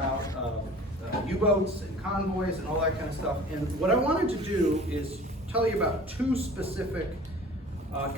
about U-boats and convoys and all that kind of stuff. And what I wanted to do is tell you about two specific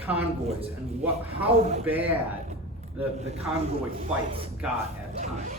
convoys and how bad the convoy fights got at times.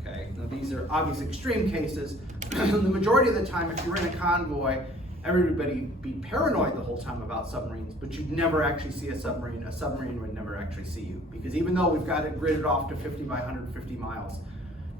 Okay, now these are obvious extreme cases. The majority of the time, if you're in a convoy, everybody be paranoid the whole time about submarines, but you'd never actually see a submarine would never actually see you. Because even though we've got it gridded off to 50 by 150 miles,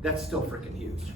that's still freaking huge.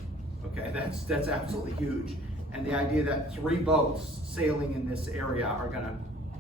Okay, that's absolutely huge. And the idea that 3 boats sailing in this area are gonna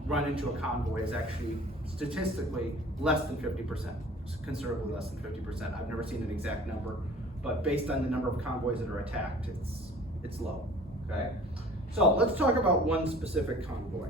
run into a convoy is actually statistically less than 50%, considerably less than 50%. I've never seen an exact number, but based on the number of convoys that are attacked, it's low, okay? So let's talk about one specific convoy.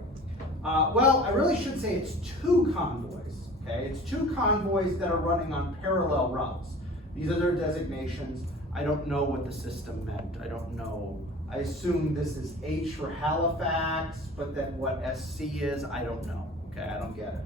Well, I really should say it's 2 convoys, okay? It's 2 convoys that are running on parallel routes. These are their designations. I don't know what the system meant. I don't know. I assume this is H for Halifax, but then what SC is, I don't know, okay? I don't get it.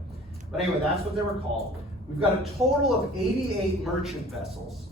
But anyway, that's what they were called. We've got a total of 88 merchant vessels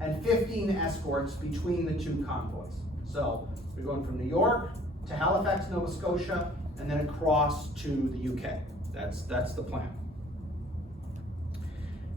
and 15 escorts between the 2 convoys. So we're going from New York to Halifax, Nova Scotia, and then across to the UK. That's the plan.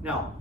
Now,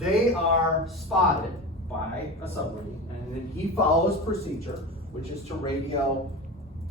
they are spotted by a submarine, and then he follows procedure, which is to radio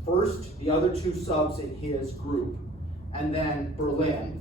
first the other 2 subs in his group, and then Berlin,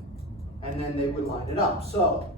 and then they would line it up. So,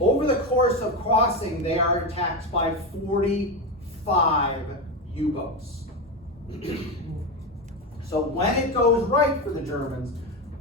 over the course of crossing, they are attacked by 45 U-boats. So when it goes right for the Germans,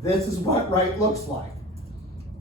this is what right looks like.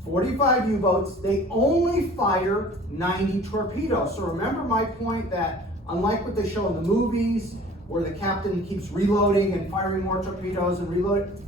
45 U-boats, they only fire 90 torpedoes. So remember my point that unlike what they show in the movies, where the captain keeps reloading and firing more torpedoes and reloading,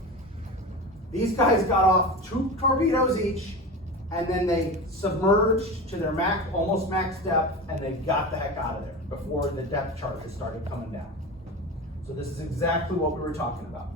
these guys got off 2 torpedoes each, and then they submerged to their almost max depth, and they got the heck out of there before the depth charges started coming down. So this is exactly what we were talking about.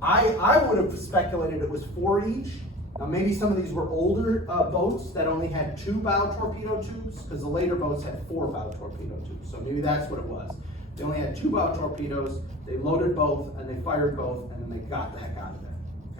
I would have speculated it was 4 each. Now maybe some of these were older boats that only had 2 bow torpedo tubes, because the later boats had 4 bow torpedo tubes. So maybe that's what it was. They only had 2 bow torpedoes, they loaded both, and they fired both, and then they got the heck out of there,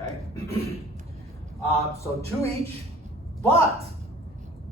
okay? So 2 each, but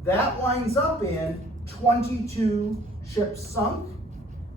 that winds up in 22 ships sunk,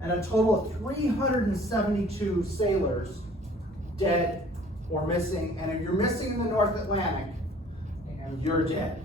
and a total of 372 sailors dead or missing. And if you're missing in the North Atlantic, you're dead,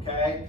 okay?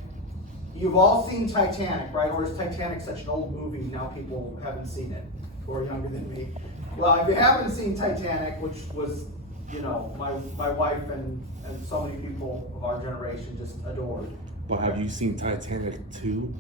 You've all seen Titanic, right? Or is Titanic such an old movie, now people haven't seen it, or younger than me? Well, if you haven't seen Titanic, which was, you know, my wife and so many people of our generation just adored. But have you seen Titanic 2?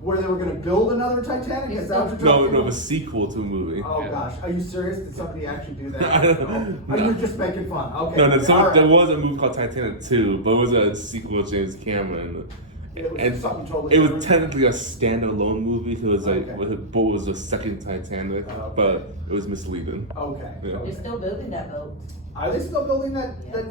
Where they were going to build another Titanic? Is that what you're talking No, about? a sequel to a movie. Oh gosh, are you serious? Did somebody actually do that? I don't know. Or you're just making fun? Okay. No, Right. there was a movie called Titanic 2, but it was a sequel of James Cameron. It was something totally It was different. technically a standalone movie. It was like, Okay. but it was the second Titanic, Okay. but it was misleading. Okay. Yeah. Okay. They're still building that boat. Are they still building that? Yes.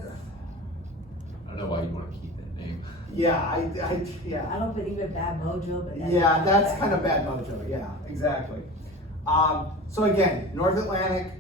I don't know why you want to keep that name. Yeah, I yeah. don't believe in bad mojo, but Yeah, that's kind of bad mojo. Yeah, exactly. So again, North Atlantic,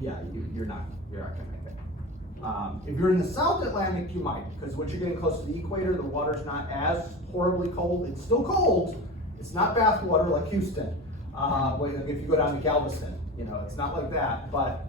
yeah, you're not gonna make it. If you're in the South Atlantic, you might, because once you're getting close to the equator, the water's not as horribly cold. It's still cold. It's not bath water like Houston. If you go down to Galveston, you know, it's not like that, but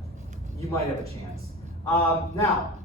you might have a chance. Now,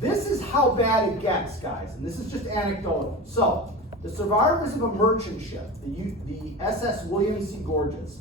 this is how bad it gets, guys, and this is just anecdotal. So, the survivors of a merchant ship, the SS William C. Gorges,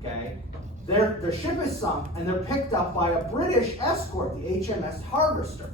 okay, their ship is sunk, and they're picked up by a British escort, the HMS Harvester,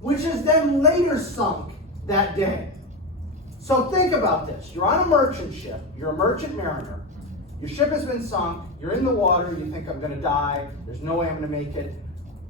which is then later sunk that day. So think about this. You're on a merchant ship, you're a merchant mariner, your ship has been sunk, you're in the water, you think I'm gonna die, there's no way I'm gonna make it.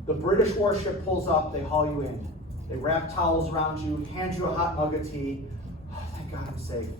The British warship pulls up, they haul you in. They wrap towels around you, hand you a hot mug of tea. Oh, thank God I'm safe.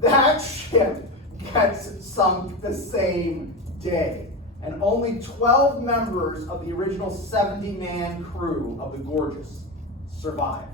That ship gets sunk the same day. And only 12 members of the original 70-man crew of the Gorgeous survived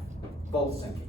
both sinkings.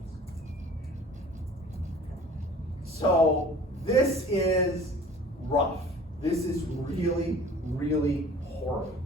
So this is rough. This is really, really horrible.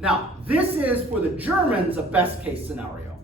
Now, this is for the Germans a best case scenario,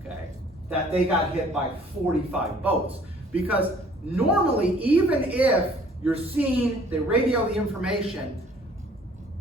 okay? That they got hit by 45 boats. Because normally, even if you're seen, they radio the information,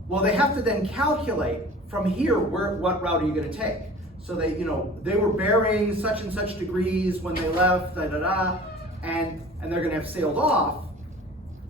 well, they have to then calculate from here what route are you going to take. So they, they were bearing such and such degrees when they left, and they're going to have sailed off.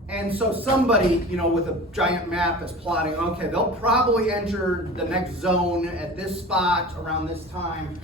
And so somebody, with a giant map is plotting, okay, they'll probably enter the next zone at this spot around this time.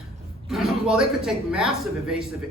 Well, they could take massive evasive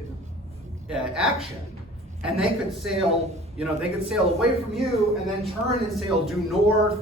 action, and they could sail, away from you and then turn and sail due north,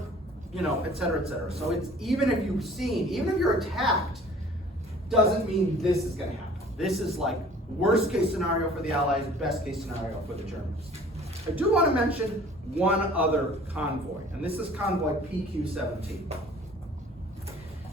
et cetera, et cetera. So it's, even if you're attacked, doesn't mean this is going to happen. This is like worst case scenario for the Allies, best case scenario for the Germans. I do want to mention one other convoy, and this is convoy PQ-17.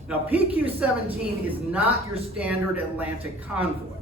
Now, PQ-17 is not your standard Atlantic convoy.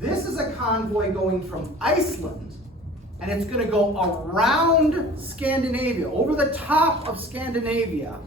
This is a convoy going from Iceland, and it's going to go around Scandinavia, over the top of Scandinavia,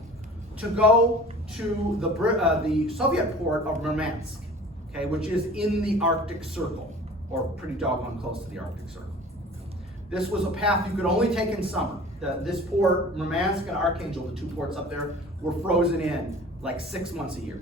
to go to the Soviet port of Murmansk, okay, which is in the Arctic Circle, or pretty doggone close to the Arctic Circle. This was a path you could only take in summer. This port, Murmansk and Archangel, the two ports up there, were frozen in like 6 months a year.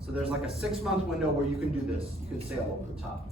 So there's like a 6-month window where you can do this. You can sail over the top.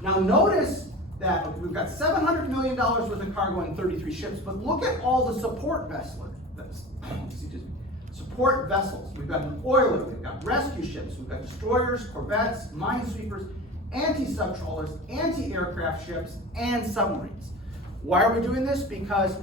Now notice that we've got $700 million worth of cargo and 33 ships, but look at all the support vessels. Support vessels. We've got an oiler, we've got rescue ships, we've got destroyers, corvettes, minesweepers, anti-sub-trawlers, anti-aircraft ships, and submarines. Why are we doing this? Because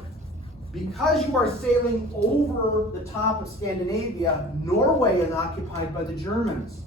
you are sailing over the top of Scandinavia, Norway is occupied by the Germans.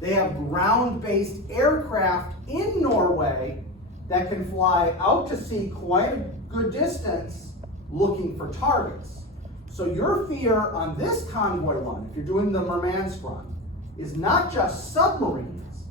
They have ground-based aircraft in Norway that can fly out to sea quite a good distance looking for targets. So your fear on this convoy run, if you're doing the Murmansk run, is not just submarines,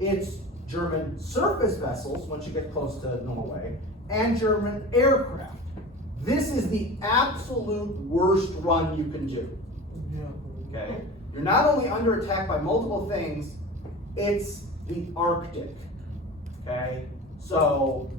it's German surface vessels, once you get close to Norway, and German aircraft. This is the absolute worst run you can do. Okay? You're not only under attack by multiple things, it's the Arctic. Okay? So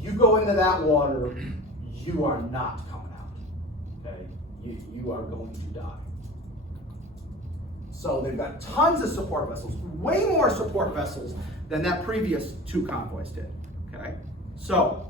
you go into that water, you are not coming out. Okay? You are going to die. So they've got tons of support vessels, way more support vessels than that previous two convoys did. Okay? So,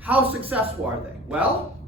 how successful are they? Well,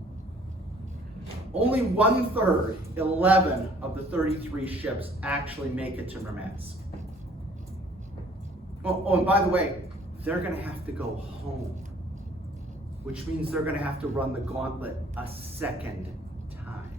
only 1/3, 11 of the 33 ships actually make it to Murmansk. Oh, and by the way, they're going to have to go home, which means they're going to have to run the gauntlet a second time.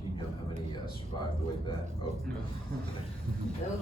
Do you know how many survived like that? Oh.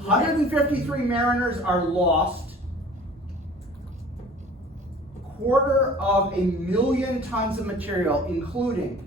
153 mariners are lost. 250,000 tons of material, including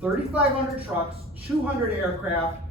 3,500 trucks, 200 aircraft,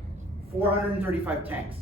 435 tanks.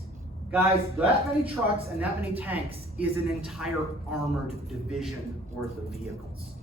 Guys, that many trucks and that many tanks is an entire armored division worth of vehicles.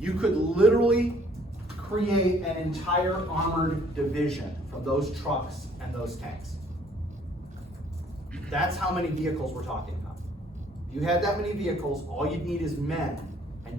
You could literally create an entire armored division from those trucks and those tanks. That's how many vehicles we're talking about. If you had that many vehicles, all you'd need is men, and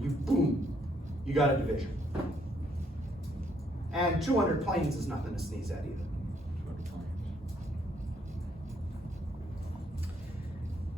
you got a division. And 200 planes is nothing to sneeze at either.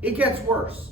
It gets worse.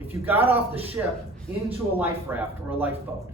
If you got off the ship into a life raft or a lifeboat,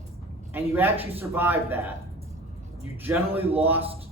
and you actually survived that, you generally lost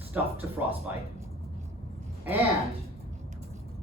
stuff to frostbite, and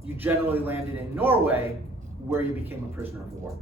you generally landed in Norway, where you became a prisoner of war.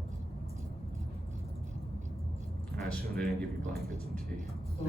I assume they didn't give you blankets and tea. So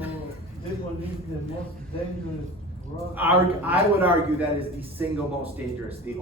this one is the most dangerous I would argue that is the single most dangerous. The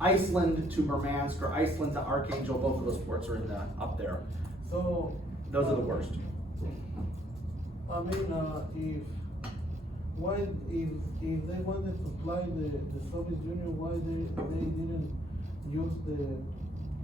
Iceland to Murmansk or Iceland to Archangel, both of those ports are in the up there. So. Those are the worst. I mean, if they wanted to fly the Soviet Union, why they didn't use the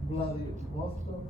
Vladivostok?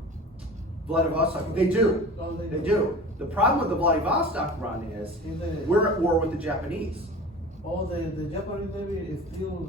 Vladivostok, they do. Oh, They do. The problem with the Vladivostok run is we're at war with the Japanese. Oh, the Japanese Navy is still,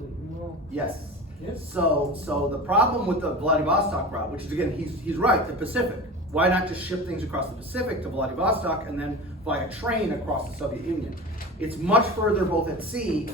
Yes. Yes. So the problem with the Vladivostok route, which is again, he's right, the Pacific. Why not just ship things across the Pacific to Vladivostok and then fly a train across the Soviet Union? It's much further both at sea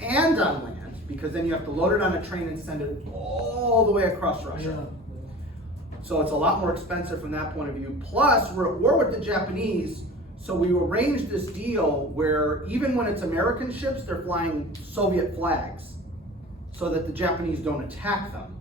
and on land, because then you have to load it on a train and send it all the way across Russia. So it's a lot more expensive from that point of view. Plus, we're at war with the Japanese, so we arranged this deal where even when it's American ships, they're flying Soviet flags so that the Japanese don't attack them.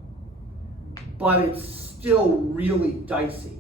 But it's still really dicey,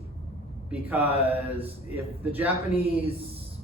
because if the Japanese,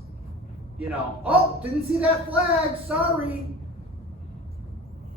oh, didn't see that flag, sorry.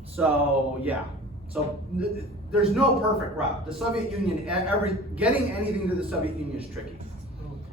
So, yeah. So there's no perfect route. The Soviet Union, getting anything to the Soviet Union is tricky.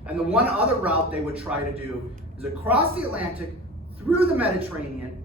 And the one other route they would try to do is across the Atlantic, through the Mediterranean,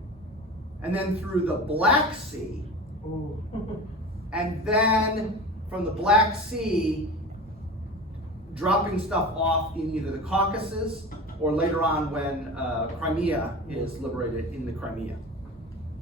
and then through the Black Sea, and then from the Black Sea, dropping stuff off in either the Caucasus or later on when Crimea is liberated in the Crimea.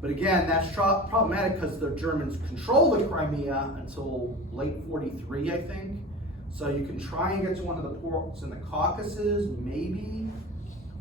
But again, that's problematic because the Germans control the Crimea until late 43, I think. So you can try and get to one of the ports in the Caucasus, maybe,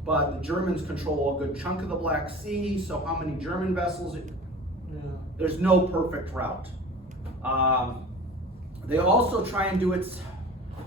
but the Germans control a good chunk of the Black Sea, so how many German vessels? There's no perfect route. They also try and do it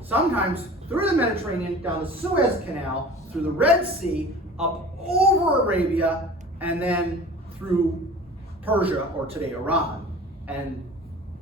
sometimes through the Mediterranean, down the Suez Canal, through the Red Sea, up over Arabia, and then through Persia, or today Iran, and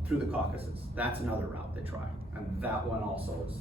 through the Caucasus. That's another route they try. And that one also is,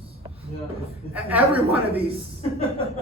every one of these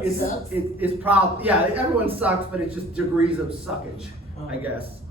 is probably, everyone sucks, but it's just degrees of suckage, I guess.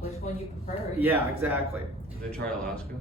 Which one you prefer? Yeah, exactly. Did they try Alaska?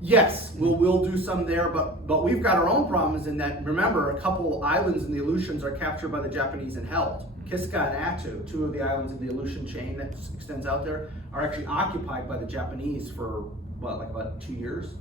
Yes, we'll do some there, but we've got our own problems in that, remember, a couple islands in the Aleutians are captured by the Japanese and held. Kiska and Attu, two of the islands in the Aleutian chain that extends out there, are actually occupied by the Japanese for, about 2 years.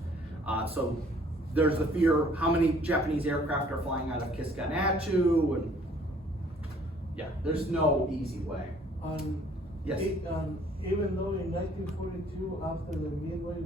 So there's the fear, how many Japanese aircraft are flying out of Kiska and Attu, and there's no easy way. Yes? Even though in 1942, after the Midway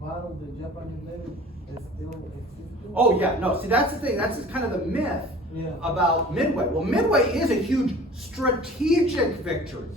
battle, the Japanese Navy is still existing? Oh yeah, no, see that's the thing, that's kind of the myth about Midway. Well, Midway is a huge strategic victory.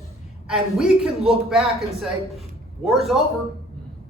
And we can look back and say, war's over,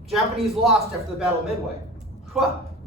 Japanese lost after the Battle of Midway.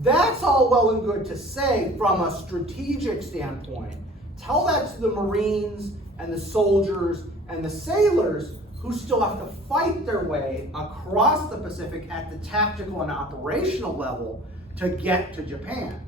That's all well and good to say from a strategic standpoint. Tell that to the Marines and the soldiers and the sailors who still have to fight their way across the Pacific at the tactical and operational level to get to Japan.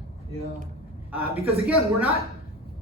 Because again,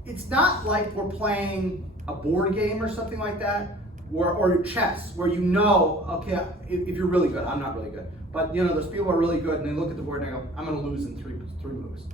it's not like we're playing a board game or something like that, or chess, where okay, if you're really good, I'm not really good, but those people are really good and they look at the board and they go, I'm gonna lose in three moves.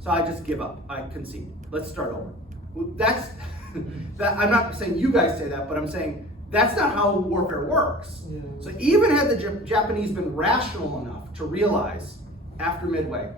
So I just give up, I concede, let's start over. That's, I'm not saying you guys say that, but I'm saying that's not how warfare works. So even had the Japanese been rational enough to realize after Midway,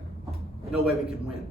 no way we can win.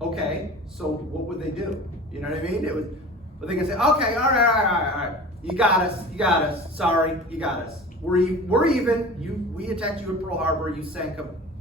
Okay, so what would they do? You know what I mean? But they can say, okay, all right. You got us, sorry, you got us. We're even, we attacked you at Pearl Harbor, you sank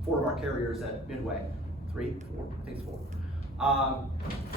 4 of our carriers at Midway. 3, 4, I think it's 4.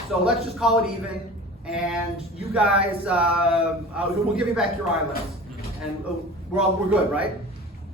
So let's just call it even, and you guys, we'll give you back your islands, and we're good, right?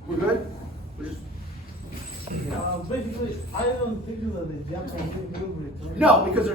We're good? We're just, Basically, I don't think that the Japanese will return. no, because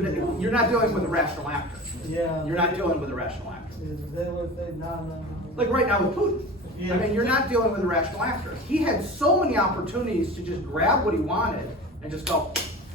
you're not dealing with a rational actor. You're not dealing with a rational actor. They will say, no. Like right now with Putin. I mean, you're not dealing with a rational actor. He had so many opportunities to just grab what he wanted and just go,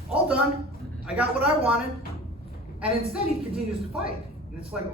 all done. I got what I wanted. And instead he continues to fight. And it's like,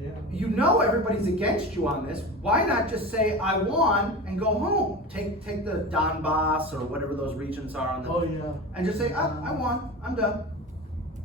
Yeah. you know everybody's against you on this. Why not just say, I won, and go home? Take the Donbass or whatever those regions are on the, Oh, yeah. and just say, I won, I'm done.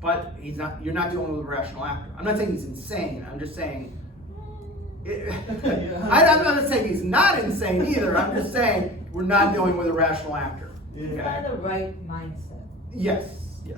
But you're not dealing with a rational actor. I'm not saying he's insane, I'm just saying, I'm not saying he's not insane either, I'm just saying we're not dealing with a rational actor. Yeah. You got the right mindset. Yes, yes.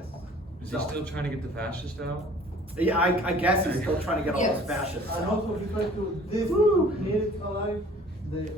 Is he still trying to get the fascist out? Yeah, I guess he's still trying to get all those Yes. fascists. And also he tried to militarize the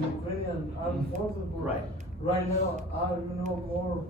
Ukrainian armed forces. But Right. Right now are more.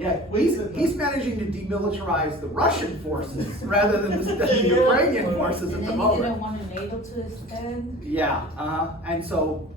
Yeah, weak than he's that. managing to demilitarize the Russian forces rather than the Ukrainian forces at And the then he moment. didn't want a NATO to expand. Yeah, and so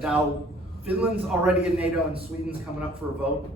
now Finland's already in NATO and Sweden's coming up for a vote.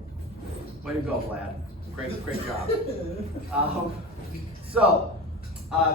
Way to go, Vlad. Great job.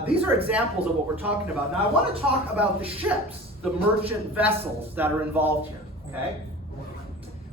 These are examples of what we're talking about. Now I want to talk about the ships, the merchant vessels that are involved here, okay?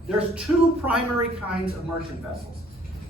There's two primary kinds of merchant vessels.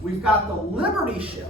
We've got the Liberty ship.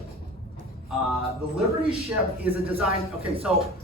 The Liberty ship is a design, okay, so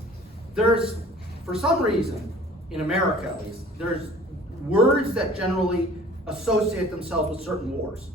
there's, for some reason, in America at least, there's words that generally associate themselves with certain wars.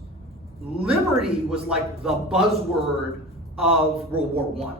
Liberty was like the buzzword of World War I.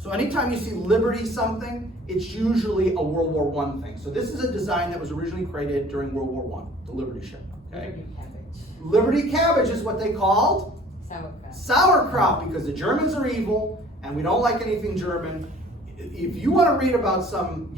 So anytime you see Liberty something, it's usually a World War I thing. So this is a design that was originally created during World War I, the Liberty ship. Okay? Liberty cabbage. Liberty cabbage is what they called Sauerkraut. sauerkraut, because the Germans are evil and we don't like anything German. If you want to read about some,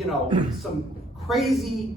some crazy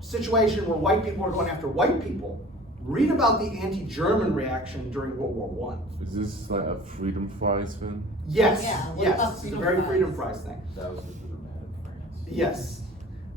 situation where white people are going after white people, read about the anti-German reaction during World War I. Is this like a freedom prize thing? Yes, Yeah, what yes, about it's a freedom very prize? freedom prize thing. That was the dramatic France. Yes.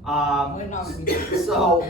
We're not reading. So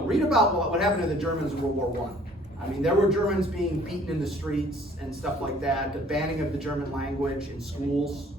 read about what happened to the Germans in World War One. I mean, there were Germans being beaten in the streets and stuff like that. The banning of the German language in schools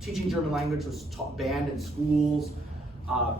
teaching German language was banned in schools.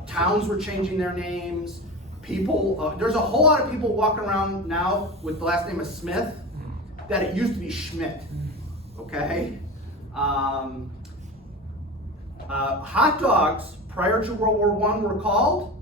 Towns were changing their names. People, there's a whole lot of people walking around now with the last name of Smith that it used to be Schmidt. Okay. Hot dogs prior to World War I were called,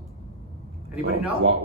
anybody know? What?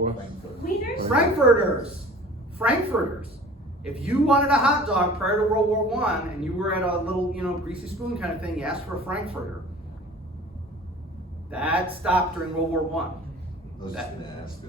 Wieners? Frankfurters. If you wanted a hot dog prior to World War I and you were at a little, greasy spoon kind of thing, you asked for a Frankfurter. That stopped during World War I. I was just gonna ask,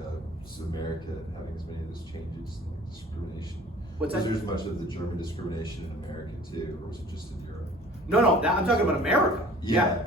is America having as many of those changes in like discrimination? What's that? Is there much of the German discrimination in America too, or was it just in Europe? No, I'm talking about America. Yeah.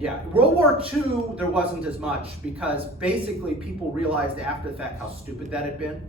Yeah, World War II, there wasn't as much because basically people realized after the fact how stupid that had been.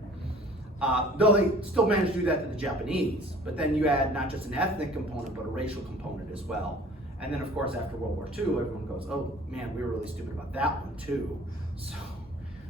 Though they still managed to do that to the Japanese, but then you add not just an ethnic component, but a racial component as well. And then of course after World War II, everyone goes, oh man, we were really stupid about that one too.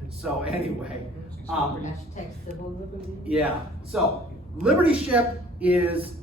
So anyway. Hashtag civil liberty. Yeah, so Liberty ship is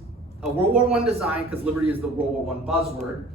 a World War I design because Liberty is the World War I buzzword.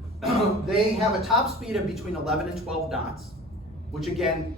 They have a top speed of between 11 and 12 knots, which again,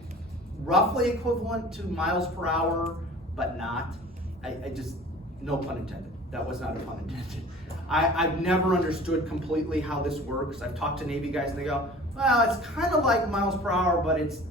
roughly equivalent to miles per hour, but not. I just, no pun intended. That was not a pun intended. I've never understood completely how this works. I've talked to Navy guys and they go, well, it's kind of like miles per hour, but it's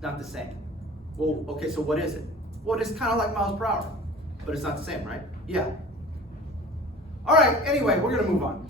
not the same. Well, okay, so what is it? Well, it's kind of like miles per hour, but it's not the same, right? Yeah. All right, anyway, we're gonna move on.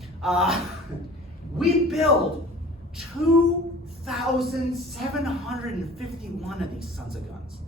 We build 2,751 of these sons of guns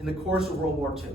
in the course of World War II.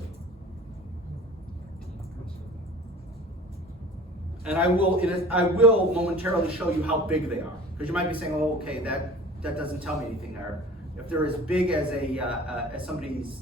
And I will momentarily show you how big they are. Because you might be saying, oh, okay, that doesn't tell me anything there. If they're as big as as somebody's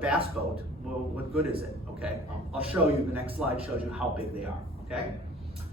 bass boat, well, what good is it? Okay, I'll show you. The next slide shows you how big they are. Okay.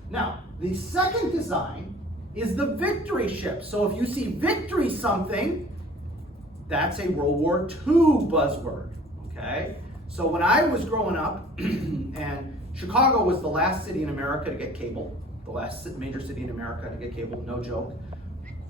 Now, the second design is the Victory ship. So if you see Victory something, that's a World War II buzzword. Okay. So when I was growing up, and Chicago was the last city in America to get cable, the last major city in America to get cable, no joke.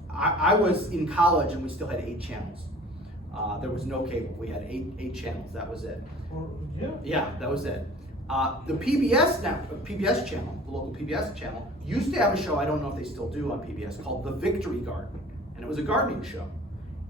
I was in college and we still had 8 channels. There was no cable. We had eight channels. That was it. Yeah. Yeah, that was it. The PBS channel, the local PBS channel, used to have a show, I don't know if they still do on PBS, called The Victory Garden. And it was a gardening show.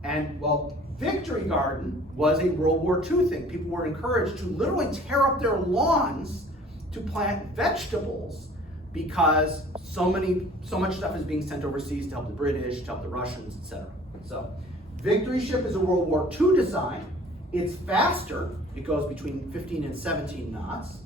And well, Victory Garden was a World War II thing. People were encouraged to literally tear up their lawns to plant vegetables because so much stuff is being sent overseas to help the British, to help the Russians, etc. So, Victory ship is a World War II design. It's faster. It goes between 15 and 17 knots.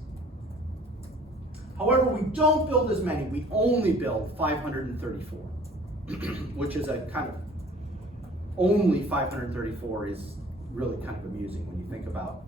However, we don't build as many. We only build 534, which is a kind of, only 534 is really kind of amusing when you think about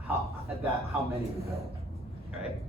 how many we build. Okay.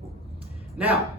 Now,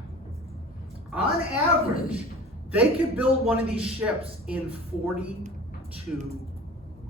on average, they could build one of these ships in 42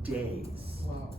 days. Wow.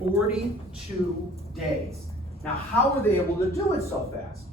42 days. Now, how were they able to do it so fast?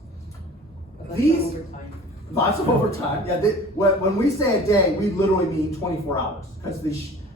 That's These, overtime. lots of overtime. Yeah, when we say a day, we literally mean 24 hours because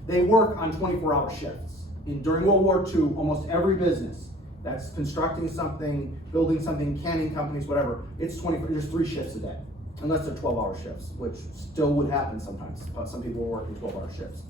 they work on 24-hour shifts. During World War II, almost every business that's constructing something, building something, canning companies, whatever, it's 24. There's 3 shifts a day, unless they're 12-hour shifts, which still would happen sometimes. But some people were working 12-hour shifts.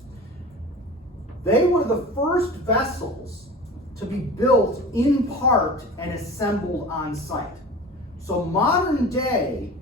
They were the first vessels to be built in part and assembled on site. So modern day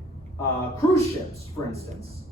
cruise ships, for instance,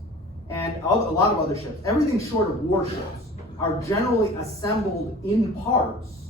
and a lot of other ships, everything short of warships, are generally assembled in parts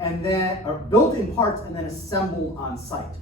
and then are built in parts and then assembled on site.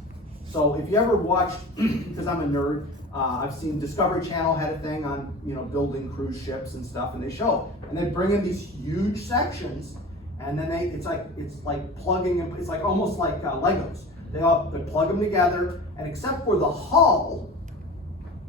So if you ever watched, because I'm a nerd, I've seen Discovery Channel had a thing on building cruise ships and stuff, and they show, and they bring in these huge sections, and then it's like plugging, it's like almost like Legos. They plug them together, and except for the hull,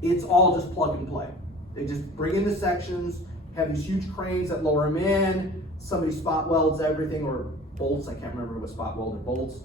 it's all just plug and play. They just bring in the sections, have these huge cranes that lower them in, somebody spot welds everything, or bolts, I can't remember if it was spot weld or bolts,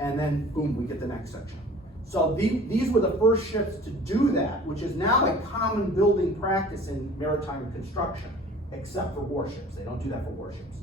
and then boom, we get the next section. So these were the first ships to do that, which is now a common building practice in maritime construction, except for warships. They don't do that for warships.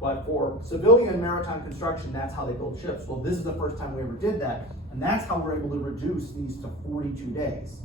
But for civilian maritime construction, that's how they build ships. Well, this is the first time we ever did that, and that's how we're able to reduce these to 42 days.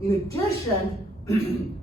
In addition,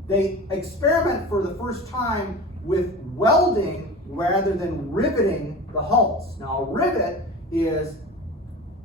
they experiment for the first time with welding rather than riveting the hulls. Now, a rivet is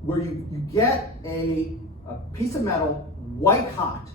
where you get a piece of metal white hot,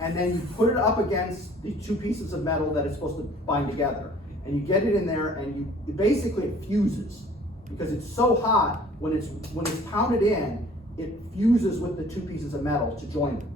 and then you put it up against the 2 pieces of metal that it's supposed to bind together. And you get it in there, and basically it fuses because it's so hot. When it's pounded in, it fuses with the 2 pieces of metal to join them.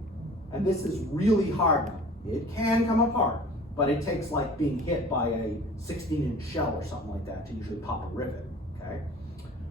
And this is really hard. It can come apart, but it takes like being hit by a 16-inch shell or something like that to usually pop a rivet. Okay.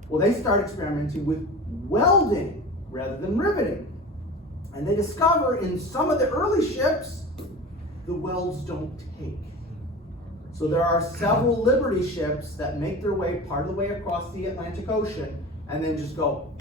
Well, they start experimenting with welding rather than riveting, and they discover in some of the early ships the welds don't take. So there are several Liberty ships that make their way part of the way across the Atlantic Ocean and then just go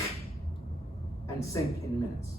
and sink in minutes.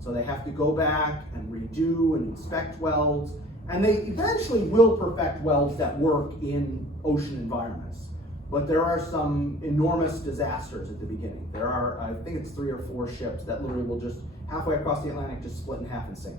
So they have to go back and redo and inspect welds, and they eventually will perfect welds that work in ocean environments. But there are some enormous disasters at the beginning. There are, I think it's 3 or 4 ships that literally will just halfway across the Atlantic just split in half and sink.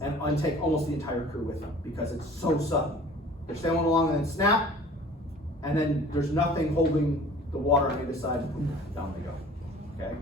And take almost the entire crew with them because it's so sudden. They're sailing along and then snap, and then there's nothing holding the water on either side, down they go. Okay?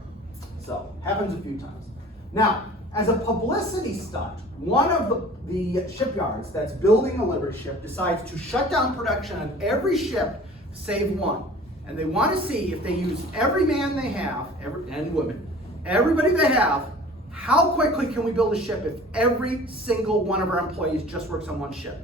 So, happens a few times. Now, as a publicity stunt, one of the shipyards that's building a Liberty ship decides to shut down production of every ship save one. And they want to see if they use every man they have, and women, everybody they have, how quickly can we build a ship if every single one of our employees just works on one ship?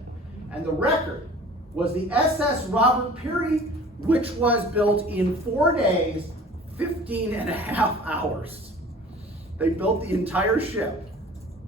And the record was the SS Robert Peary, which was built in 4 days, 15 and a half hours. They built the entire ship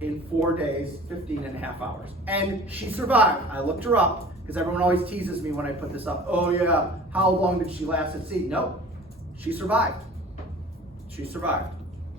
in 4 days, 15 and a half hours. And she survived. I looked her up, because everyone always teases me when I put this up. Oh yeah, how long did she last at sea? No, she survived. She survived.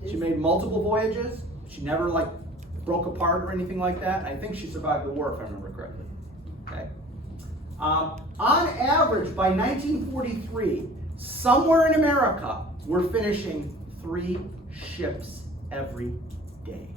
She made multiple voyages. She never broke apart or anything like that. I think she survived the war, if I remember correctly. Okay. On average, by 1943, somewhere in America, we're finishing 3 ships every day.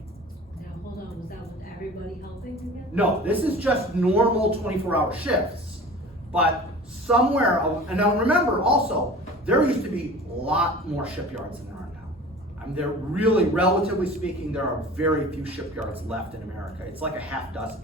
Now, hold on, was that with everybody helping together? No, this is just normal 24-hour shifts, but somewhere, and now remember also, there used to be a lot more shipyards than there are now. I mean, there really, relatively speaking, there are very few shipyards left in America. It's like a half dozen.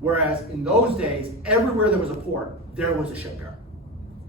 Whereas in those days, everywhere there was a port, there was a shipyard.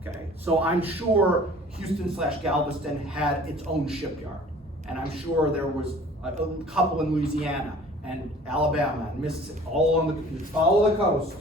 Okay, so I'm sure Houston/Galveston had its own shipyard, and I'm sure there was a couple in Louisiana and Alabama and Mississippi, all along the coast.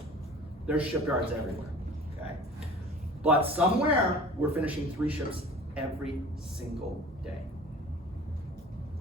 There's shipyards everywhere. Okay, but somewhere we're finishing 3 ships every single day.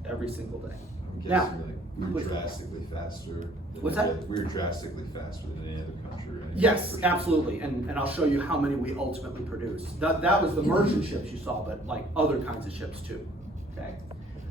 Every single day. I'm Now, guessing like we're please. drastically faster. Than What's that? We're drastically faster than any other country, right? Yes, absolutely, and I'll show you how many we ultimately produce. That was the merchant ships you saw, but like other kinds of ships too, okay?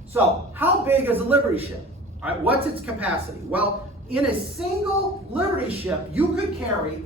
So, how big is a Liberty ship? All right, what's its capacity? Well, in a single Liberty ship, you could carry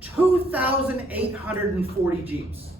2,840 Jeeps,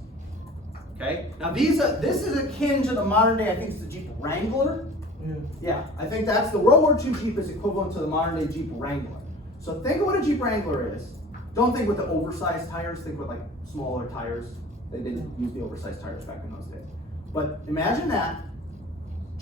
okay? Now this is akin to the modern day, I think it's the Jeep Wrangler. Yeah. Yeah, I think that's the World War II Jeep is equivalent to the modern day Jeep Wrangler. So think of what a Jeep Wrangler is. Don't think with the oversized tires, think with like smaller tires. They didn't use the oversized tires back in those days. But imagine that,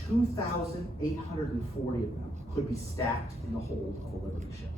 2,840 of them could be stacked in the hold of a Liberty ship.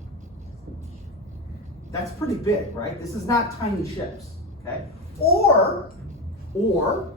That's pretty big, right? This is not tiny ships, okay? Or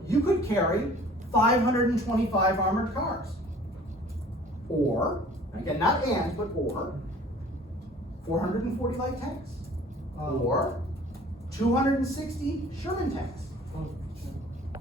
you could carry 525 armored cars. Or, again, not and, but or, 440 light tanks. Or 260 Sherman tanks.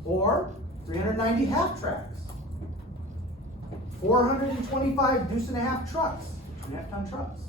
Or 390 half tracks. 425 deuce-and-a-half trucks, 2.5-ton trucks.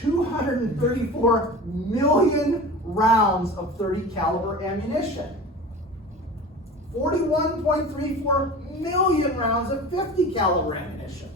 234 million rounds of 30 caliber ammunition. 41.34 million rounds of 50 caliber ammunition.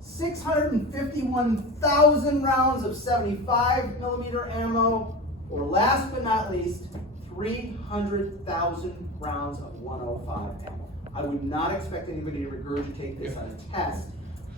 651,000 rounds of 75 millimeter ammo, or last but not least, 300,000 rounds of 105 ammo. I would not expect anybody to regurgitate this on a test.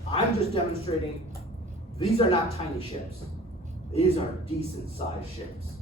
I'm just demonstrating these are not tiny ships. These are decent sized ships.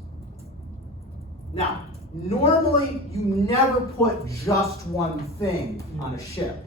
Now, normally you never put just one thing on a ship,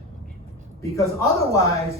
because otherwise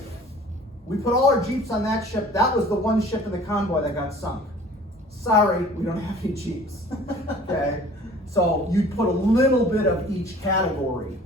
we put all our Jeeps on that ship. That was the one ship in the convoy that got sunk. Sorry, we don't have any Jeeps. Okay? So you'd put a little bit of each category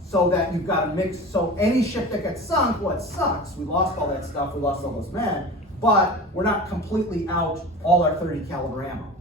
so that you've got a mix. So any ship that gets sunk, well, it sucks. We lost all that stuff, we lost all those men, but we're not completely out all our 30 caliber ammo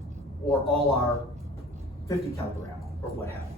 or all our 50 caliber ammo or what have you.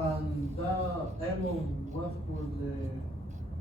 And the ammo was for the.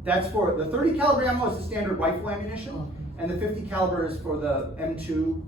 That's for the 30 caliber ammo is the standard rifle ammunition, and the 50 caliber is for the M2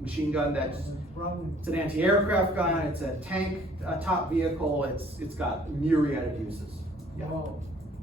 machine gun. It's an anti-aircraft gun. It's a tank top vehicle. It's got myriad of uses. Yeah. Well,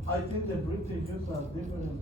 I think the British use a different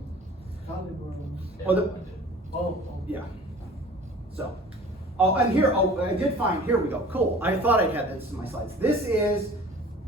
caliber. Oh. Yeah. So, and here, I did find, here we go, cool. I thought I had this in my slides. This is,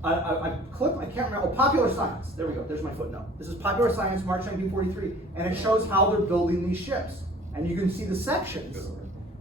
I can't remember, Popular Science. There we go, there's my footnote. This is Popular Science, March 1943, and it shows how they're building these ships. And you can see the sections.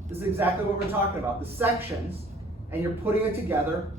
This is exactly what we're talking about, the sections, and you're putting it together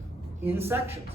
in sections.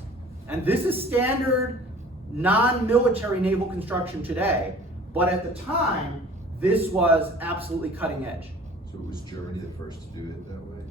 And this is standard non-military naval construction today, but at the time, this was absolutely cutting edge. So it was Germany the first to do it that way?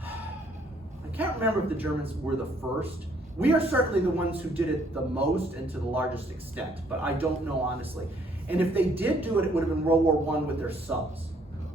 I can't remember if the Germans were the first. We are certainly the ones who did it the most and to the largest extent, but I don't know honestly. And if they did do it, it would have been World War I with their subs,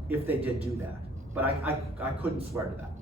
if they did do that. But I couldn't swear to that,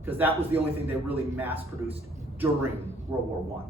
because that was the only thing they really mass produced during World War I.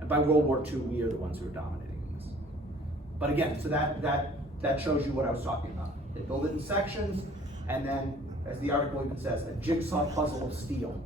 And by World War II, we are the ones who are dominating this. But again, so that shows you what I was talking about. They build it in sections, and then, as the article even says, a jigsaw puzzle of steel.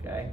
Okay?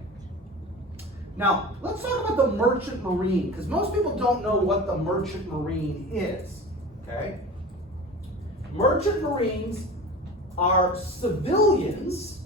Now, let's talk about the merchant marine, because most people don't know what the merchant marine is. Okay? Merchant marines are civilians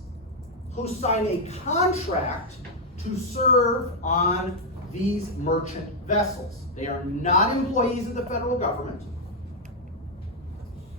who sign a contract to serve on these merchant vessels. They are not employees of the federal government.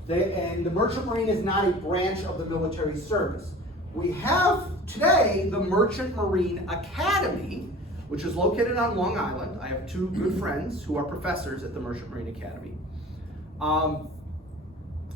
And the Merchant Marine is not a branch of the military service. We have today the Merchant Marine Academy, which is located on Long Island. I have two good friends who are professors at the Merchant Marine Academy.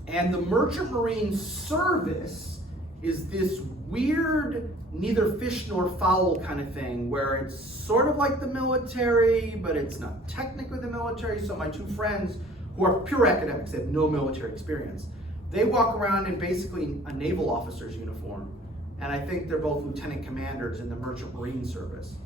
And the Merchant Marine Service is this weird, neither fish nor fowl kind of thing, where it's sort of like the military, but it's not technically the military. So my two friends, who are pure academics, they have no military experience, they walk around in basically a naval officer's uniform. And I think they're both lieutenant commanders in the Merchant Marine Service.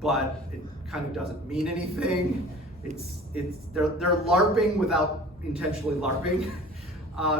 But it kind of doesn't mean anything. They're LARPing without intentionally LARPing,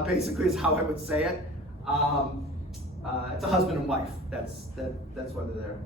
basically is how I would say it. It's a husband and wife. That's why they're there.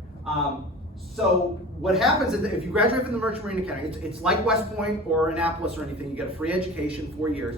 So what happens is that if you graduate from the Merchant Marine Academy, it's like West Point or Annapolis or anything. You get a free education, 4 years.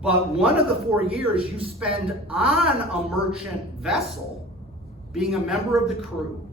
But one of the 4 years you spend on a merchant vessel, being a member of the crew.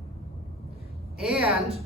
And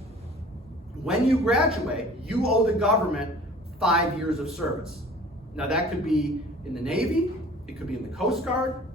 when you graduate, you owe the government 5 years of service. Now that could be in the Navy, it could be in the Coast Guard,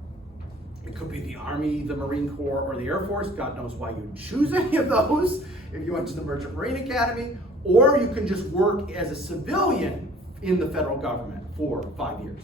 it could be the Army, the Marine Corps, or the Air Force. God knows why you'd choose any of those if you went to the Merchant Marine Academy. Or you can just work as a civilian in the federal government for 5 years.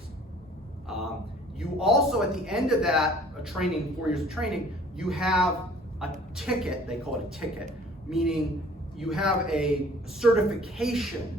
You also, at the end of that training, 4 years of training, you have a ticket. They call it a ticket, meaning you have a certification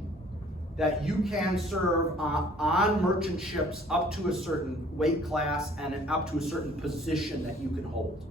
that you can serve on merchant ships up to a certain weight class and up to a certain position that you can hold.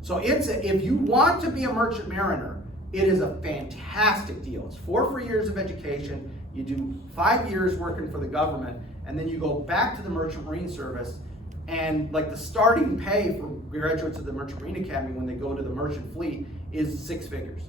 So if you want to be a merchant mariner, it is a fantastic deal. It's 4 free years of education. You do 5 years working for the government, and then you go back to the Merchant Marine Service, and like the starting pay for graduates of the Merchant Marine Academy when they go to the merchant fleet is 6 figures,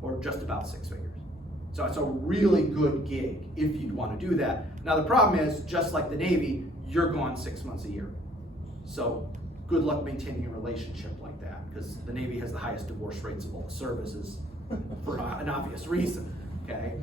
or just about 6 figures. So it's a really good gig if you'd want to do that. Now the problem is, just like the Navy, you're gone 6 months a year. So good luck maintaining a relationship like that, because the Navy has the highest divorce rates of all the services for an obvious reason, okay?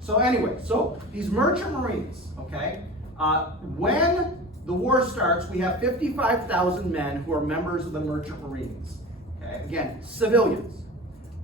So anyway, so these Merchant Marines, okay? When the war starts, we have 55,000 men who are members of the Merchant Marines, okay? Again, civilians.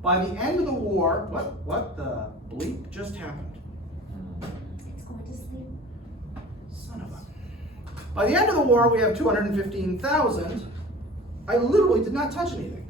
By the end of the war, what the bleep just happened? It's going to sleep. Son of a... By the end of the war, we have 215,000. I literally did not touch anything.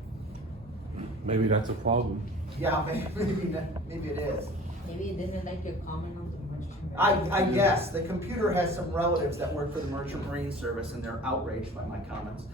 Maybe that's a problem. Yeah, maybe it is. Maybe you didn't like your comment on the Merchant Marine. I guess the computer has some relatives that work for the Merchant Marine Service, and they're outraged by my comments.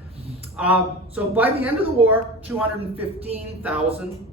So by the end of the war, 215,000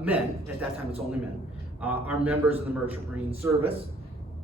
men, at that time it's only men, are members of the Merchant Marine Service.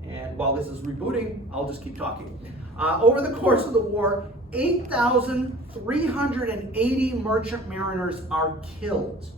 And while this is rebooting, I'll just keep talking. Over the course of the war, 8,380 merchant mariners are killed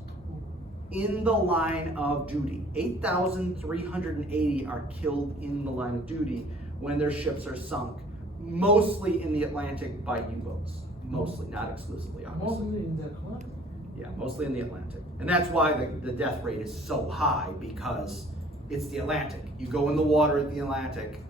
in the line of duty. 8,380 are killed in the line of duty when their ships are sunk, mostly in the Atlantic by U-boats. Mostly, not exclusively, obviously. Mostly in the Atlantic. Yeah, mostly in the Atlantic. And that's why the death rate is so high, because it's the Atlantic. You go in the water at the Atlantic,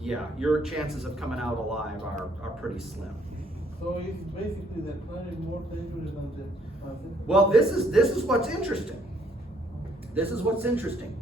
yeah, your chances of coming out alive are pretty slim. So it's basically the Atlantic more dangerous than the Pacific. Well, this is what's interesting. This is what's interesting.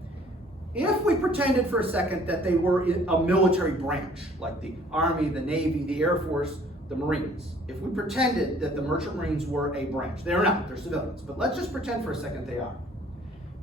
If we pretended for a second that they were a military branch, like the Army, the Navy, the Air Force, the Marines, if we pretended that the Merchant Marines were a branch, they are not, they're civilians, but let's just pretend for a second they are.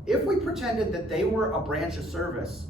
If we pretended that they were a branch of service,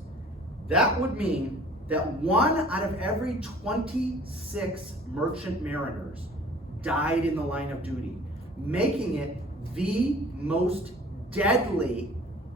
that would mean that 1 out of every 26 merchant mariners died in the line of duty, making it the most deadly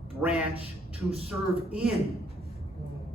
branch to serve in.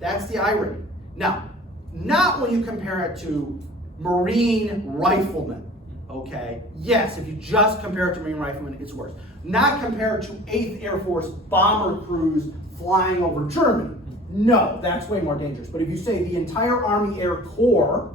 That's the irony. Now, not when you compare it to Marine riflemen, okay? Yes, if you just compare it to Marine riflemen, it's worse. Not compared to 8th Air Force bomber crews flying over Germany. No, that's way more dangerous. But if you say the entire Army Air Corps,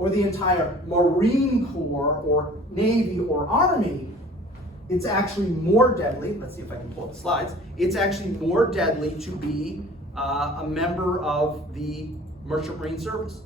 or the entire Marine Corps or Navy or Army, it's actually more deadly. Let's see if I can pull up the slides. It's actually more deadly to be a member of the Merchant Marine Service,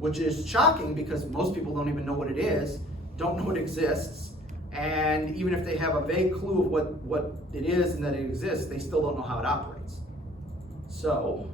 which is shocking because most people don't even know what it is, don't know it exists, and even if they have a vague clue of what it is and that it exists, they still don't know how it operates. So,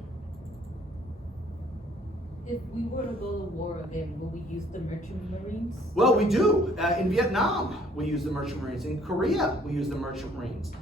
If we were to go to war again, will we use the merchant marines? well, we do. In Vietnam, we use the Merchant Marines. In Korea, we use the Merchant Marines.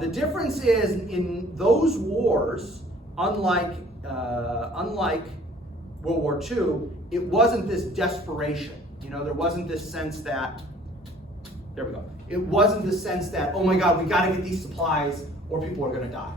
The difference is in those wars, unlike World War II, it wasn't this desperation. You know, there wasn't this sense that, there we go. It wasn't the sense that, oh my God, we gotta get these supplies or people are gonna die.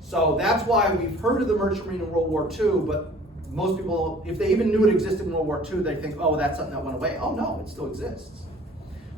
So that's why we've heard of the Merchant Marine in World War II, but most people, if they even knew it existed in World War II, they think, oh, that's something that went away. Oh no, it still exists.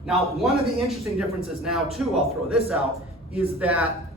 Now, one of the interesting differences now too, I'll throw this out, is that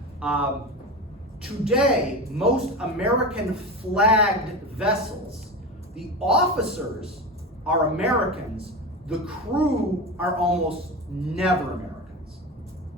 today, most American flagged vessels, the officers are Americans, the crew are almost never Americans.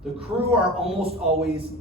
The crew are almost always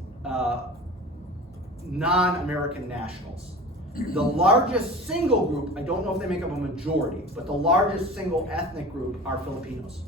non-American nationals. The largest single group, I don't know if they make up a majority, but the largest single ethnic group are Filipinos.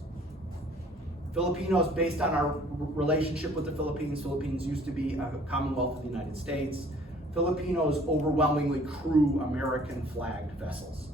Filipinos, based on our relationship with the Philippines, Philippines used to be a Commonwealth of the United States. Filipinos overwhelmingly crew American flagged vessels.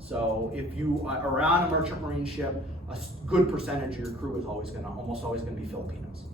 So if you are on a merchant marine ship, a good percentage of your crew is almost always gonna be Filipinos.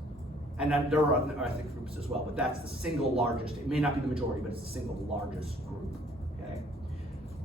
And then there are other ethnic groups as well, but that's the single largest. It may not be the majority, but it's the single largest group, okay?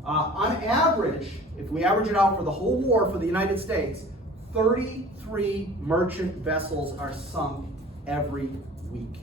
On average, if we average it out for the whole war for the United States, 33 merchant vessels are sunk every week,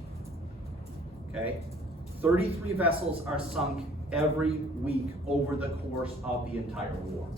okay? 33 vessels are sunk every week over the course of the entire war.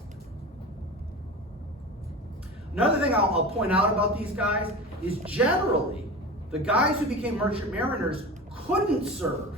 Another thing I'll point out about these guys is generally, the guys who became merchant mariners couldn't serve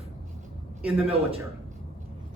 in the military.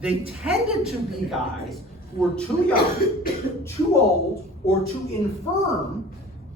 They tended to be guys who were too young, too old, or too infirm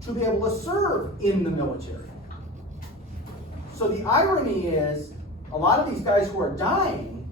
to be able to serve in the military. So the irony is, a lot of these guys who are dying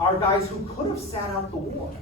are guys who could have sat out the war.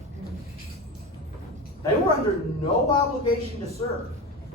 They were under no obligation to serve.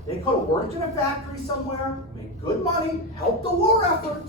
They could have worked in a factory somewhere, made good money, helped the war effort,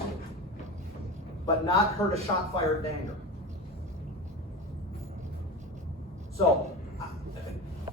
but not heard a shot fired in anger. So,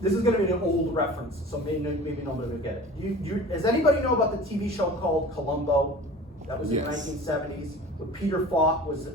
this is going to be an old reference, so maybe nobody will get it. Does anybody know about the TV show called Columbo? That was in the 1970s. With Peter Falk was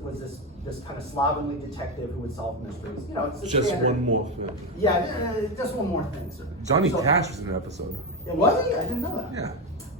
this kind of slovenly detective who would solve mysteries. You know, it's Just standard. one more thing. Yeah, just one more thing, sir. Johnny Cash was in an episode. Was he? I didn't know that.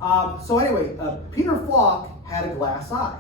Yeah. So anyway, Peter Falk had a glass eye.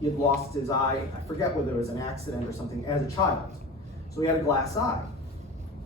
He had lost his eye, I forget whether it was an accident or something, as a child. So he had a glass eye.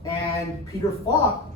And Peter Falk,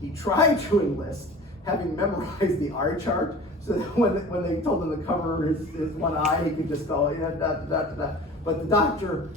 he tried to enlist, having memorized the eye chart, so that when they told him to cover his one eye, he could just go, yeah, da, da, da, da. But the doctor,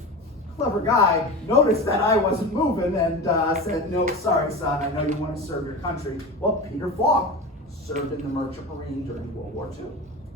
clever guy, noticed that eye wasn't moving and said, no, sorry, son, I know you want to serve your country. Well, Peter Falk served in the Merchant Marine during World War II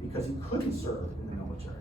because he couldn't serve in the military.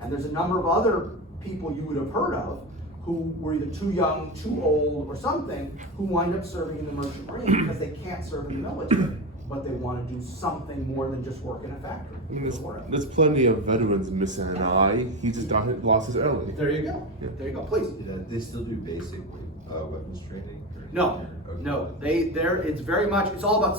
And there's a number of other people you would have heard of who were either too young, too old, or something, who wind up serving in the Merchant Marine because they can't serve in the military, but they want to do something more than just work in a factory. I mean, there's plenty of veterans missing an eye. He just lost his early. There you go. Yeah. There you go. Please. They still do basic weapons training? Or No, Okay. no. It's very much. It's all about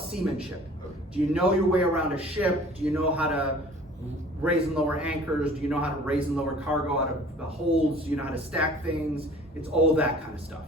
seamanship. Okay. Do you know your way around a ship? Do you know how to raise and lower anchors? Do you know how to raise and lower cargo out of the holds? Do you know how to stack things? It's all that kind of stuff.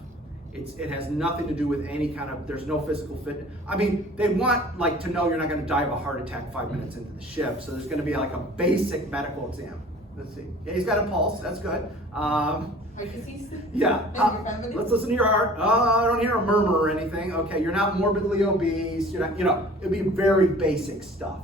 It has nothing to do with any kind of, there's no physical fitness. I mean, they want like to know you're not going to die of a heart attack 5 minutes into the ship. So there's going to be like a basic medical exam. Let's see. Yeah, he's got a pulse. That's good. Are you deceased? Yeah. And your family? Let's listen to your heart. I don't hear a murmur or anything. Okay, you're not morbidly obese. You're not, it'd be very basic stuff.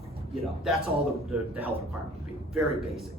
That's all the health requirement would be. Very basic.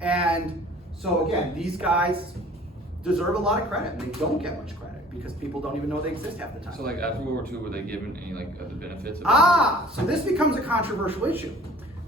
And so again, these guys deserve a lot of credit, and they don't get much credit because people don't even know they exist half the time. So like after World War II, were they given any like of the benefits? Of So this becomes a controversial issue.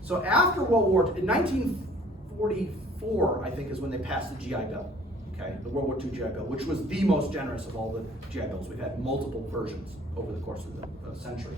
So after World War, in 1944, I think is when they passed the GI Bill, okay, the World War II GI Bill, which was the most generous of all the GI Bills. We've had multiple versions over the course of the century.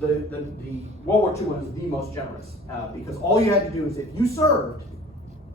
The World War II one is the most generous because all you had to do is if you served,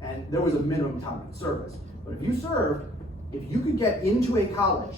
and there was a minimum time of service, but if you served, if you could get into a college,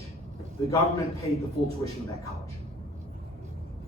the government paid the full tuition of that college,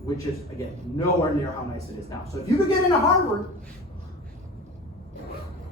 which is, again, nowhere near how nice it is now. So if you could get into Harvard,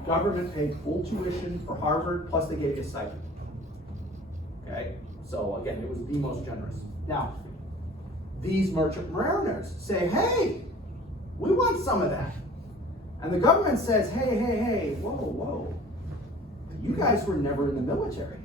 government paid full tuition for Harvard, plus they gave you a stipend. Okay, so again, it was the most generous. Now, these merchant mariners say, hey, we want some of that. And the government says, hey, whoa. You guys were never in the military.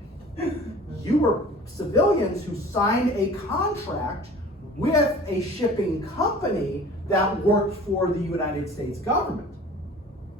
You were civilians who signed a contract with a shipping company that worked for the United States government.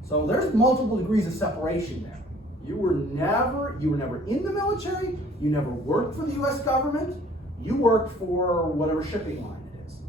So there's multiple degrees of separation there. You were never in the military, you never worked for the US government, you worked for whatever shipping line it is.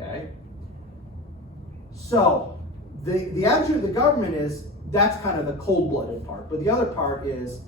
Okay? So the attitude of the government is, that's kind of the cold-blooded part, but the other part is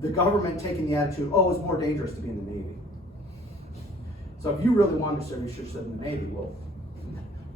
the government taking the attitude, oh, it's more dangerous to be in the Navy. So if you really wanted to serve, you should serve in the Navy. Well,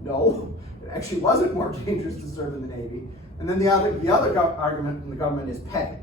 no, it actually wasn't more dangerous to serve in the Navy. And then the other argument from the government is pay.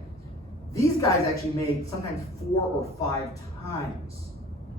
These guys actually made sometimes 4 or 5 times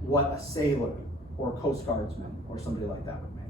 what a sailor or a Coast Guardsman or somebody like that would make.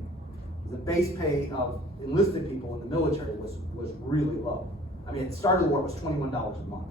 The base pay of enlisted people in the military was really low. I mean, at the start of the war, it was $21 a month.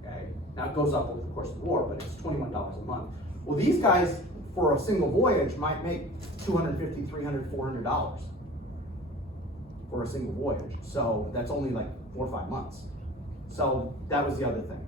Okay, now it goes up over the course of the war, but it's $21 a month. Well, these guys, for a single voyage, might make $250, $300, $400 for a single voyage. So that's only like 4 or 5 months. So that was the other thing.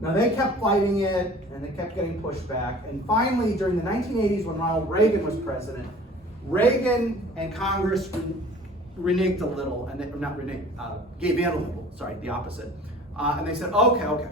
Now they kept fighting it, and they kept getting pushed back. And finally, during the 1980s, when Ronald Reagan was president, Reagan and Congress reneged a little, and gave in a little, sorry, the opposite. And they said, okay.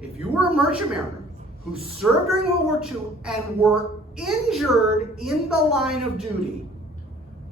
If you were a merchant mariner who served during World War II and were injured in the line of duty,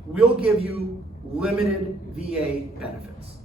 we'll give you limited VA benefits,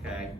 okay?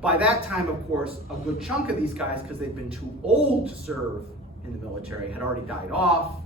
By that time, of course, a good chunk of these guys, because they'd been too old to serve in the military, had already died off.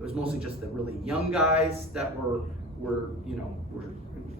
It was mostly just the really young guys that were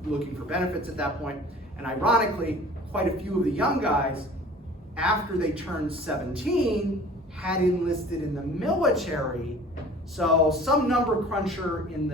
looking for benefits at that point. And ironically, quite a few of the young guys, after they turned 17, had enlisted in the military. So some number cruncher in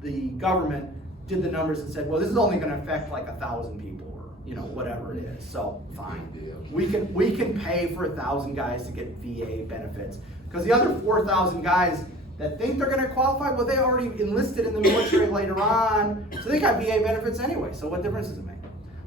the government did the numbers and said, well, this is only going to affect like 1,000 people, or whatever it is. So fine, we can pay for 1,000 guys to get VA benefits, because the other 4,000 guys that think they're going to qualify, well, they already enlisted in the military later on, so they got VA benefits anyway. So what difference does it make?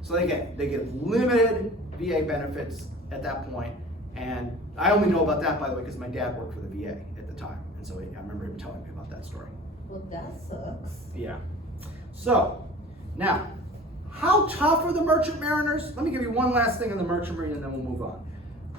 So they get limited VA benefits at that point, and I only know about that, by the way, because my dad worked for the VA at the time, and so I remember him telling me about that story. Well, that sucks. Yeah. So now, how tough are the merchant mariners? Let me give you one last thing on the merchant marine, and then we'll move on.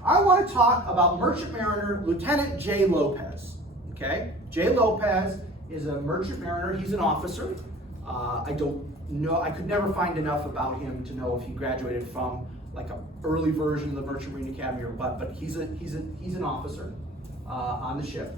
I want to talk about Merchant Mariner Lieutenant J. Lopez. Okay, J. Lopez is a merchant mariner. He's an officer. I don't know. I could never find enough about him to know if he graduated from like an early version of the Merchant Marine Academy or what. But he's an officer on the ship.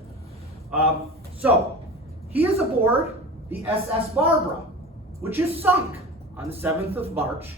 So he is aboard the SS Barbara, which is sunk on the 7th of March,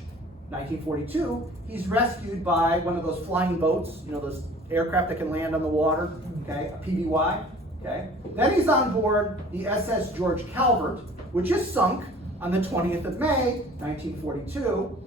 1942. He's rescued by one of those flying boats, those aircraft that can land on the water. Okay, a PBY. Okay. Then he's on board the SS George Calvert, which is sunk on the 20th of May, 1942.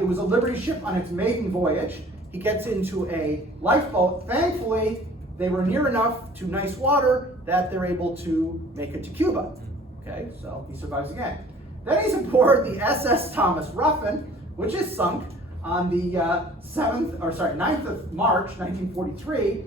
It was a Liberty ship on its maiden voyage. He gets into a lifeboat. Thankfully, they were near enough to nice water that they're able to make it to Cuba. Okay, so he survives again. Then he's aboard the SS Thomas Ruffin, which is sunk on the 9th of March, 1943.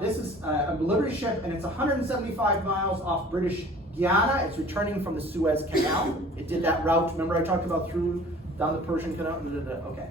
This is a Liberty ship, and it's 175 miles off British Guiana. It's returning from the Suez Canal. It did that route, remember I talked about down the Persian Canal? Okay.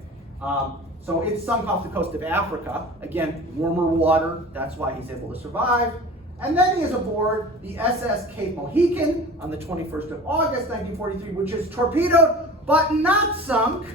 So it sunk off the coast of Africa. Again, warmer water, that's why he's able to survive. And then he is aboard the SS Cape Mohican on the 21st of August, 1943, which is torpedoed but not sunk.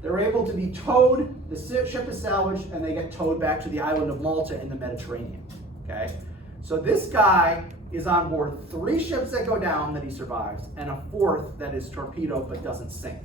They're able to be towed, the ship is salvaged, and they get towed back to the island of Malta in the Mediterranean, okay? So this guy is on board 3 ships that go down that he survives, and a 4th that is torpedoed but doesn't sink.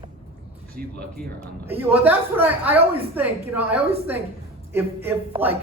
Is he lucky or unlucky? Well, that's what I always think, I always think if like,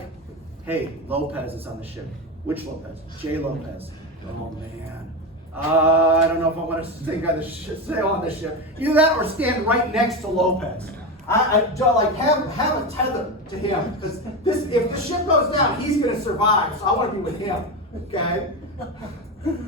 hey, Lopez is on the ship. Which Lopez? J. Lopez. Oh man. I don't know if I want to sail on the ship. Either that or stand right next to Lopez. I like have a tether to him, because if the ship goes down, he's going to survive. So I want to be with him. Okay.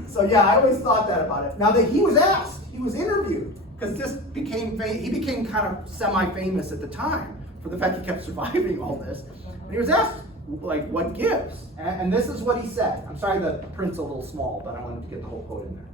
So yeah, I always thought that about it. Now that he was asked, he was interviewed, because he became kind of semi-famous at the time for the fact he kept surviving all this. And he was asked, like, what gives? And this is what he said. I'm sorry the print's a little small, but I wanted to get the whole quote in there.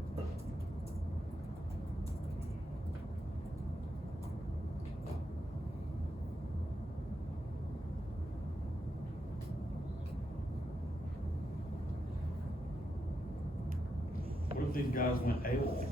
What if these guys went AWOL?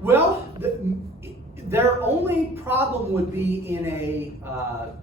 Well, their only problem would be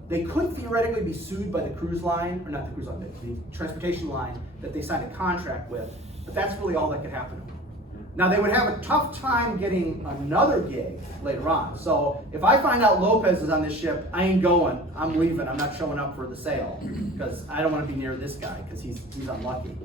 they could theoretically be sued by the cruise line, or not the cruise line, the transportation line that they signed a contract with, but that's really all that could happen to them. Now, they would have a tough time getting another gig later on. So if I find out Lopez is on this ship, I ain't going. I'm leaving. I'm not showing up for the sail, because I don't want to be near this guy, because he's unlucky.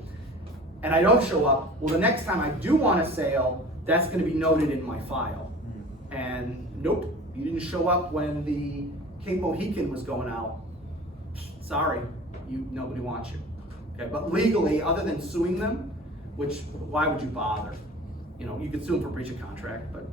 And I don't show up, well, the next time I do want to sail, that's going to be noted in my file. And nope, you didn't show up when the Cape Mohican was going out. Sorry, nobody wants you. Okay, but legally, other than suing them, which why would you bother? You could sue him for breach of contract, but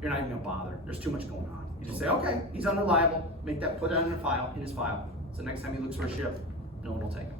you're not even gonna bother. There's too much going on. You just say, okay, he's unreliable. Put that in his file. So next time he looks for a ship, no one will take him.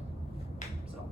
So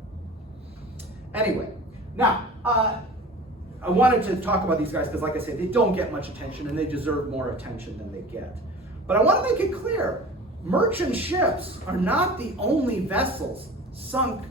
anyway, now I wanted to talk about these guys because, like I said, they don't get much attention and they deserve more attention than they get. But I want to make it clear, merchant ships are not the only vessels sunk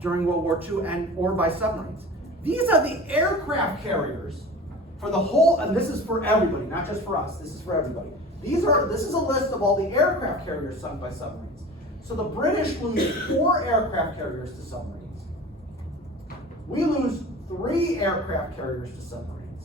during World War II or by submarines. These are the aircraft carriers for the whole, and this is for everybody, not just for us, this is for everybody. This is a list of all the aircraft carriers sunk by submarines. So the British lose 4 aircraft carriers to submarines. We lose 3 aircraft carriers to submarines.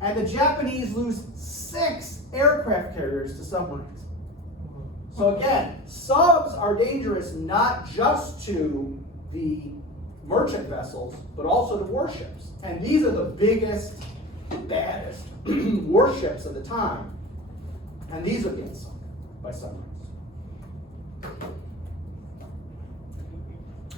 And the Japanese lose 6 aircraft carriers to submarines. So again, subs are dangerous not just to the merchant vessels, but also to warships. And these are the biggest, baddest warships of the time. And these are being sunk by submarines.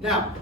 Now,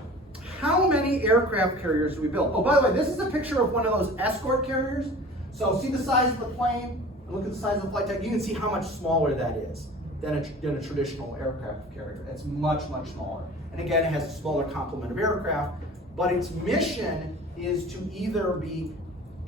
how many aircraft carriers do we build? Oh, by the way, this is a picture of one of those escort carriers. So see the size of the plane, and look at the size of the flight deck. You can see how much smaller that is than a traditional aircraft carrier. It's much, much smaller. And again, it has a smaller complement of aircraft, but its mission is to either be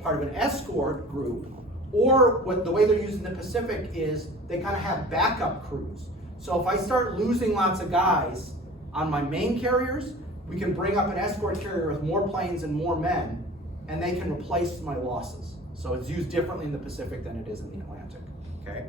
part of an escort group, or the way they're used in the Pacific is they kind of have backup crews. So if I start losing lots of guys on my main carriers, we can bring up an escort carrier with more planes and more men, and they can replace my losses. So it's used differently in the Pacific than it is in the Atlantic, okay?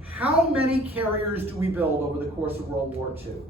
How many carriers do we build over the course of World War II?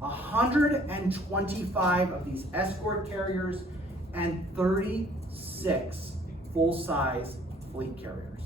125 of these escort carriers and 36 full-size fleet carriers.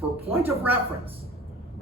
For point of reference,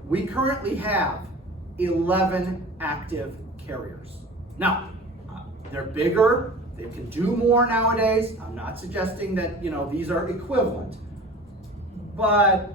we currently have 11 active carriers. Now, they're bigger, they can do more nowadays. I'm not suggesting that, these are equivalent. But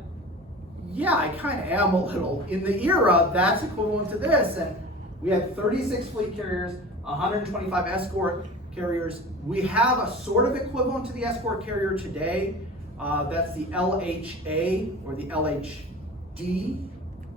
yeah, I kind of am a little. In the era, that's equivalent to this. And we had 36 fleet carriers, 125 escort carriers. We have a sort of equivalent to the escort carrier today. That's the LHA or the LHD,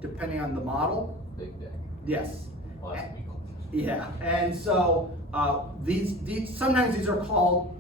depending on the model. Big deck. Yes. Last week. Yeah, and so sometimes these are called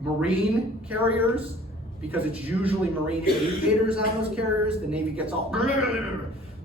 marine carriers because it's usually marine aviators on those carriers. The Navy gets all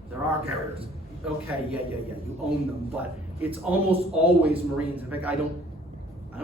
There are carriers. Okay, yeah, you own them, but it's almost always Marines. In fact, I don't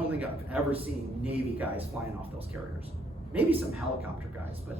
think I've ever seen Navy guys flying off those carriers. Maybe some helicopter guys, but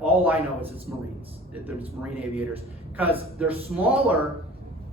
all I know is it's Marines. There's Marine aviators, because they're smaller,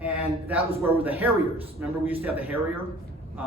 and that was where the Harriers. Remember, we used to have the Harrier,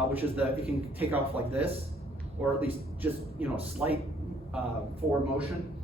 which is it can take off like this, or at least just a slight forward motion.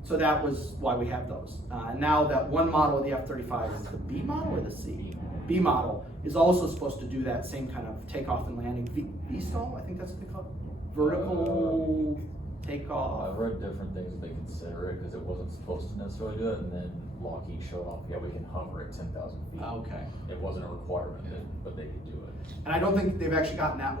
So that was why we have those. Now that one model of the F-35 is the B model or the C? B model is also supposed to do that same kind of takeoff and landing. VSTOL, I think that's what they call it. Vertical takeoff. I've read different things that they consider it, because it wasn't supposed to necessarily do it, and then Lockheed showed off, yeah, we can hover at 10,000 feet. Okay. It wasn't a requirement, but they could do it. And I don't think they've actually gotten that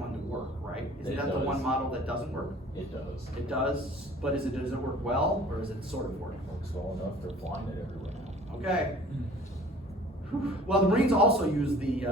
one to work, right? Isn't It that the does. one model that doesn't work? It does. It does, but does it work well, or is it sort of work? Works well enough, they're flying it everywhere now. Okay. Whew. Well, the Marines also use the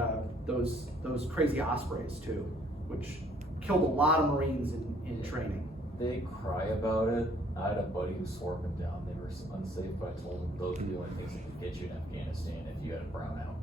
those crazy Ospreys too, which killed a lot of Marines in training. They cry about it. I had a buddy who swore up and down they were unsafe, but I told him those are the only things that could get you in Afghanistan if you had a brownout.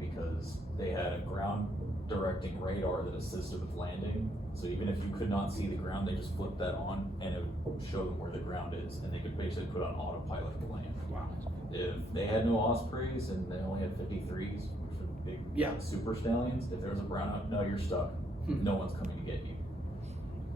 Because they had a ground directing radar that assisted with landing. So even if you could not see the ground, they just flipped that on and it would show them where the ground is, and they could basically put on autopilot to land. Wow. If they had no Ospreys and they only had 53s, which are big super stallions, if there was a brownout, no, you're stuck. No one's coming to get you.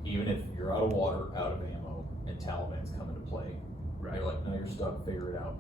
Even if you're out of water, out of ammo, and Taliban's come into play, they're like, no, you're stuck, figure it out.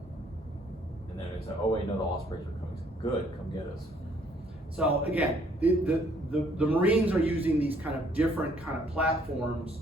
And then it's like, oh wait, no, the Ospreys are coming. Good, come get us. So again, the Marines are using these kind of different kind of platforms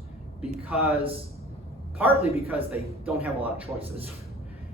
partly because they don't have a lot of choices,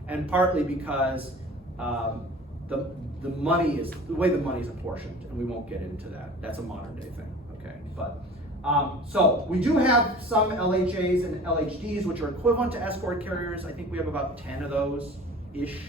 and partly because the way the money is apportioned, and we won't get into that. That's a modern day thing, okay? But so we do have some LHAs and LHDs, which are equivalent to escort carriers. I think we have about 10 of those-ish.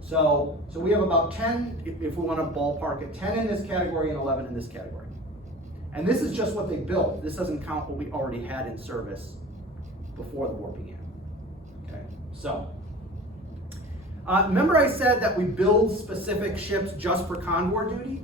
So we have about 10, if we want to ballpark it, 10 in this category and 11 in this category. And this is just what they built. This doesn't count what we already had in service before the war began. Okay, so remember I said that we build specific ships just for convoy duty?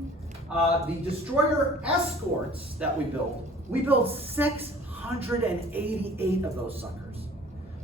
The destroyer escorts that we build 688 of those suckers.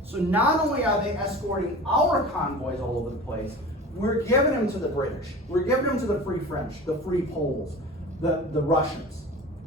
So not only are they escorting our convoys all over the place, we're giving them to the British. We're giving them to the Free French, the Free Poles, the Russians.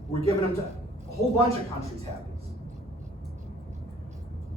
We're giving them to a whole bunch of countries have these.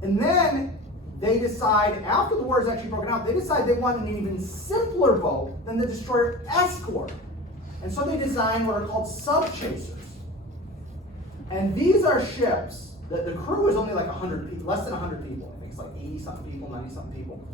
And then they decide, after the war is actually broken out, they decide they want an even simpler boat than the destroyer escort. And so they design what are called sub-chasers. And these are ships, the crew is only like 100 people, less than 100 people. I think it's like 80-something people, 90-something people.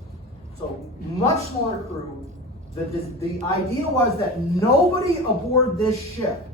So much smaller crew. The idea was that nobody aboard this ship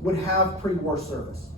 would have pre-war service.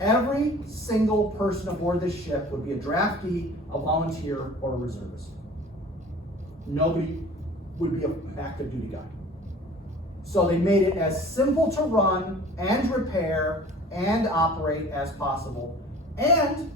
Every single person aboard this ship would be a draftee, a volunteer, or a reservist. Nobody would be an active duty guy. So they made it as simple to run and repair and operate as possible. And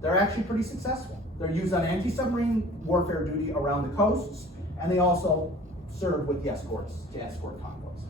they're actually pretty successful. They're used on anti-submarine warfare duty around the coasts, and they also serve with the escorts to escort convoys.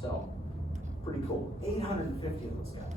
So, pretty cool. 850 of those guys.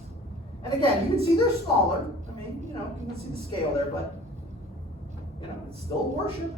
And again, you can see they're smaller. I mean, you can see the scale there, but it's still a warship.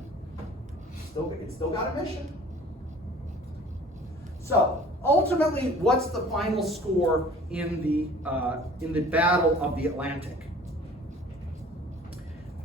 It's still got a mission. So, ultimately, what's the final score in the Battle of the Atlantic?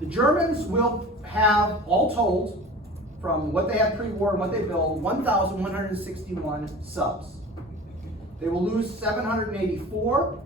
The Germans will have, all told, from what they had pre-war and what they built, 1,161 subs. They will lose 784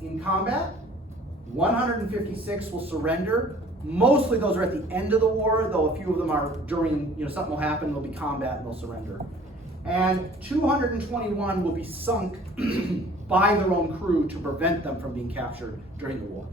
in combat. 156 will surrender. Mostly those are at the end of the war, though a few of them are during, something will happen, there'll be combat and they'll surrender. And 221 will be sunk by their own crew to prevent them from being captured during the war.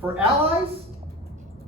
For Allies,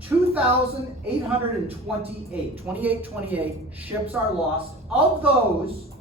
2,828 ships are lost. Of those,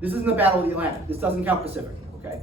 this isn't the Battle of the Atlantic. This doesn't count Pacific, okay?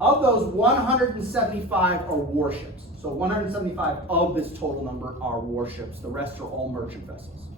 Of those, 175 are warships. So 175 of this total number are warships. The rest are all merchant vessels.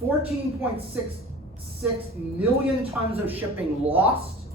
14.66 million tons of shipping lost,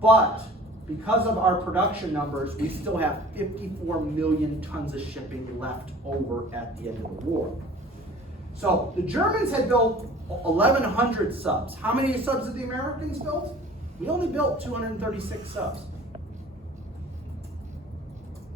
but because of our production numbers, we still have 54 million tons of shipping left over at the end of the war. So the Germans had built 1,100 subs. How many subs did the Americans build? We only built 236 subs,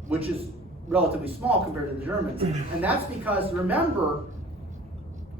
which is relatively small compared to the Germans. And that's because, remember,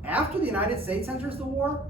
after the United States enters the war,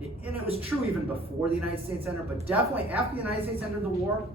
and it was true even before the United States entered, but definitely after the United States entered the war,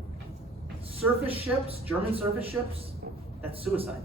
surface ships, German surface ships, that's suicide.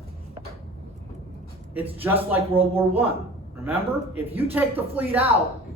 It's just like World War I. Remember, if you take the fleet out,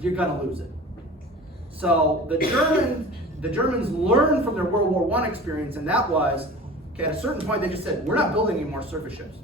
you're gonna lose it. So the Germans learned from their World War I experience, and that was, okay, at a certain point they just said, we're not building any more surface ships.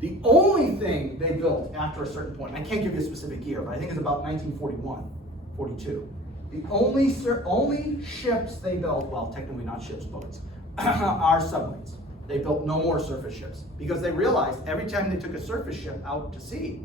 The only thing they built after a certain point, I can't give you a specific year, but I think it's about 1941, 42. The only ships they built, well, technically not ships, boats, are submarines. They built no more surface ships because they realized every time they took a surface ship out to sea,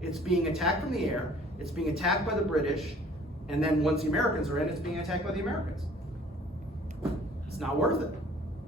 it's being attacked from the air, it's being attacked by the British, and then once the Americans are in, it's being attacked by the Americans. It's not worth it.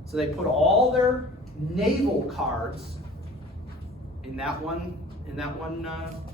So they put all their naval cards in that one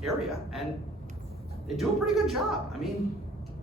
area, and they do a pretty good job. I mean,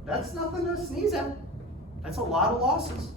that's nothing to sneeze at. That's a lot of losses.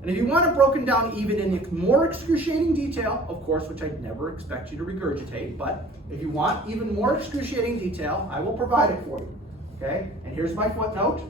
And if you want it broken down even in more excruciating detail, of course, which I'd never expect you to regurgitate, but if you want even more excruciating detail, I will provide it for you. Okay? And here's my footnote.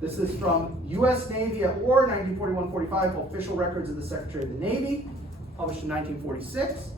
This is from U.S. Navy at War, 1941-45, official records of the Secretary of the Navy, published in 1946.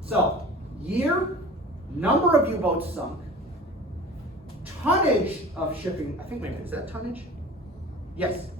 So, year, number of U-boats sunk, tonnage of shipping, I think, wait a minute, is that tonnage? Yes.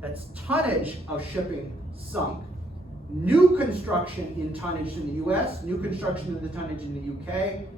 That's tonnage of shipping sunk. New construction in tonnage in the US, new construction in the tonnage in the UK,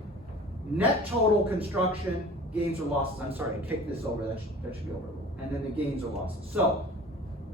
net total construction, gains or losses. I'm sorry, I kicked this over, that should be over a little. And then the gains or losses. So,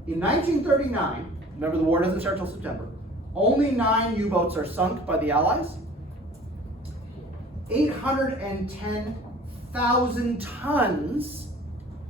in 1939, remember the war doesn't start till September, only 9 U-boats are sunk by the Allies. 810,000 tons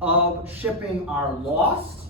of shipping are lost.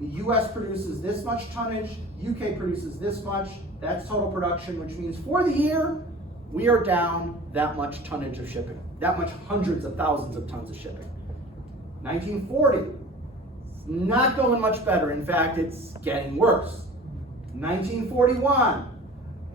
The US produces this much tonnage, UK produces this much, that's total production, which means for the year, we are down that much tonnage of shipping, that much hundreds of thousands of tons of shipping. 1940, not going much better. In fact, it's getting worse. 1941,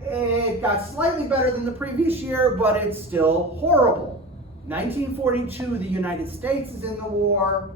it got slightly better than the previous year, but it's still horrible. 1942, the United States is in the war.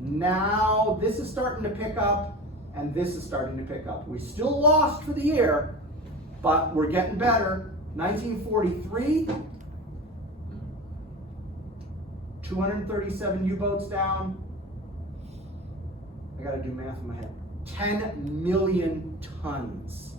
Now this is starting to pick up, and this is starting to pick up. We still lost for the year, but we're getting better. 1943, 237 U-boats down. I gotta do math in my head. 10 million tons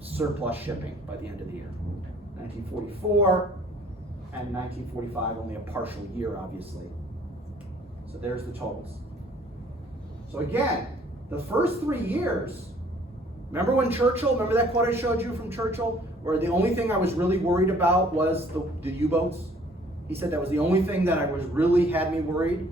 surplus shipping by the end of the year. 1944 and 1945, only a partial year, obviously. So there's the totals. So again, the first 3 years, remember that quote I showed you from Churchill, where the only thing I was really worried about was the U-boats? He said that was the only thing that really had me worried.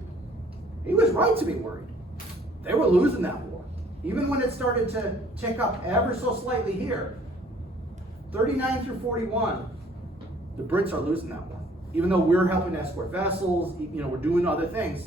He was right to be worried. They were losing that war. Even when it started to tick up ever so slightly here, 39 through 41, the Brits are losing that war. Even though we're helping escort vessels, we're doing other things,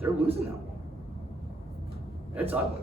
they're losing that war. It's ugly.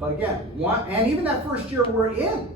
But again, and even that first year we're in.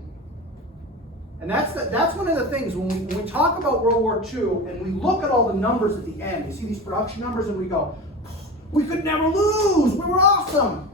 And that's one of the things, when we talk about World War II and we look at all the numbers at the end, you see these production numbers and we go, we could never lose, we were awesome.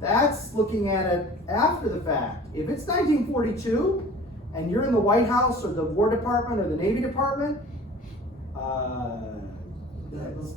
That's looking at it after the fact. If it's 1942 and you're in the White House or the War Department or the Navy Department,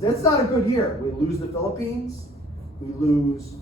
that's not a good year. We lose the Philippines, we lose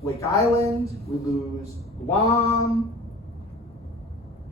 Wake Island, we lose Guam.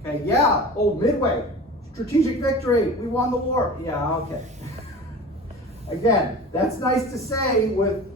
Okay, yeah, Midway, strategic victory, we won the war. Yeah, okay. again, that's nice to say with,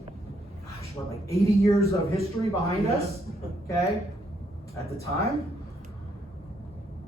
gosh, what, like 80 years of history behind us, okay? At the time,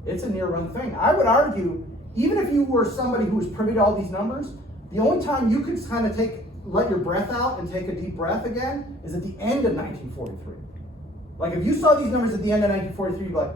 it's a near run thing. I would argue, even if you were somebody who was privy to all these numbers, the only time you could kind of let your breath out and take a deep breath again is at the end of 1943. Like if you saw these numbers at the end of 1943, you'd be like,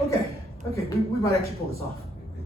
okay, we might actually pull this off.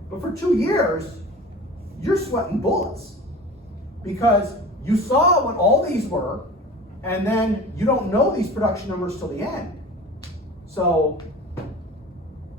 But for 2 years, you're sweating bullets because you saw what all these were, and then you don't know these production numbers till the end. So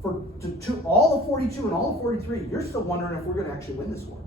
to all of 42 and all of 43, you're still wondering if we're going to actually win this war,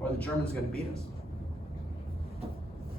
or the Germans going to beat us.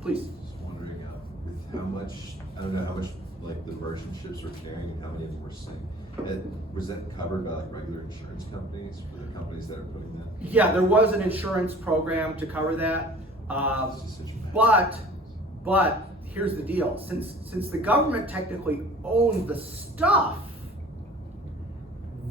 Please. Just wondering, with how much, I don't know how much like the merchant ships were carrying and how many of them were sinking. Was that covered by like regular insurance companies for the companies that are putting that? Yeah, there was an insurance program to cover that. It's just such a But here's the deal: since the government technically owned the stuff,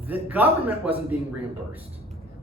the government wasn't being reimbursed.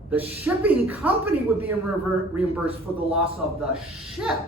The shipping company would be reimbursed for the loss of the ship,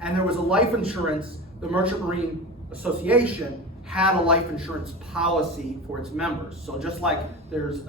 and there was a life insurance. The Merchant Marine Association had a life insurance policy for its members. So just like there's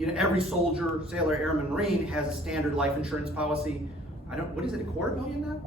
every soldier, sailor, airman, Marine has a standard life insurance policy. What is it, $250,000 now?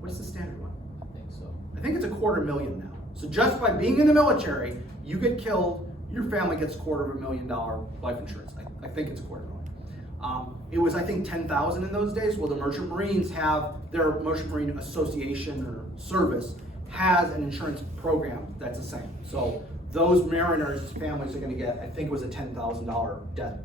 What's the standard one? I think so. I think it's $250,000 now. So just by being in the military, you get killed, your family gets $250,000 life insurance. I think it's $250,000. It was, I think, $10,000 in those days. Well, the Merchant Marines have their Merchant Marine Association or service has an insurance program that's the same. So those mariners' families are going to get, I think it was a $10,000 death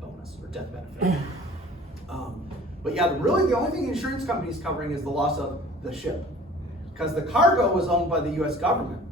bonus or death benefit. But yeah, really the only thing the insurance company is covering is the loss of the ship, because the cargo was owned by the U.S. government.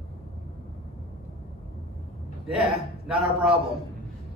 Yeah, not our problem.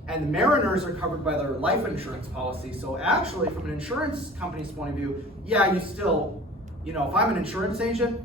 And the mariners are covered by their life insurance policy. So actually, from an insurance company's point of view, yeah, you still, if I'm an insurance agent,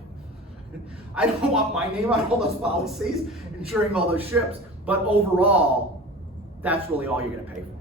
I don't want my name on all those policies, insuring all those ships. But overall, that's really all you're going to pay for,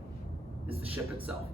is the ship itself.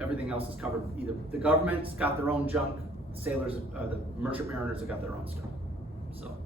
Everything else is covered. Either the government's got their own junk, sailors, the merchant mariners have got their own stuff. So,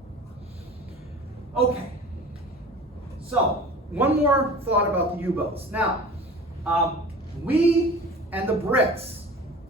okay. So, one more thought about the U-boats. Now, we and the Brits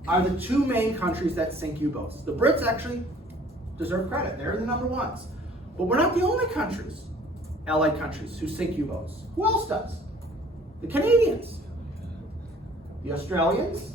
are the two main countries that sink U-boats. The Brits actually deserve credit. They're the number ones. But we're not the only countries, allied countries, who sink U-boats. Who else does? The Canadians, the Australians,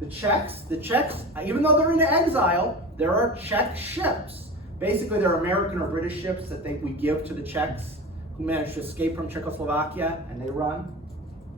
the Czechs. The Czechs, even though they're in exile, there are Czech ships. Basically, they're American or British ships that we give to the Czechs who managed to escape from Czechoslovakia, and they run.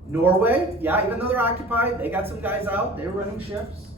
Norway, yeah, even though they're occupied, they got some guys out. They're running ships.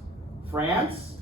France,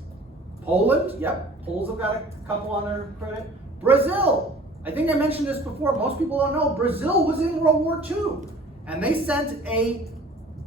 Poland, yep, Poles have got a couple on their credit. Brazil, I think I mentioned this before. Most people don't know. Brazil was in World War II, and they sent a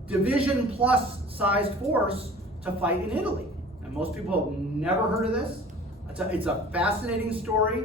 division plus sized force to fight in Italy. And most people have never heard of this. It's a fascinating story.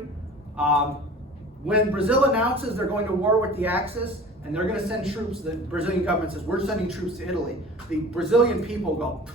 When Brazil announces they're going to war with the Axis and they're going to send troops, the Brazilian government says, we're sending troops to Italy. The Brazilian people go,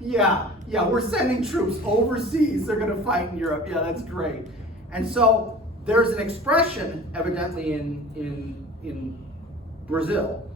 yeah, we're sending troops overseas. They're going to fight in Europe. Yeah, that's great. And so there's an expression, evidently in Brazil,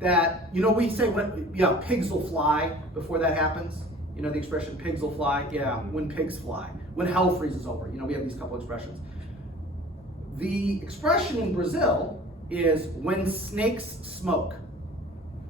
that, we say, pigs will fly before that happens. The expression pigs will fly? Yeah, when pigs fly. When hell freezes over. We have these couple expressions. The expression in Brazil is when snakes smoke.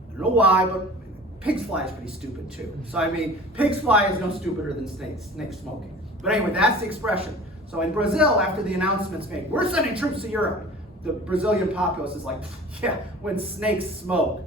I don't know why, but pigs fly is pretty stupid too. So pigs fly is no stupider than snakes smoking. But anyway, that's the expression. So in Brazil, after the announcement's made, we're sending troops to Europe, the Brazilian populace is like, yeah, when snakes smoke.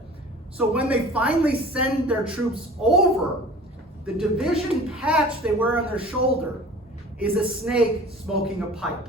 So when they finally send their troops over, the division patch they wear on their shoulder is a snake smoking a pipe.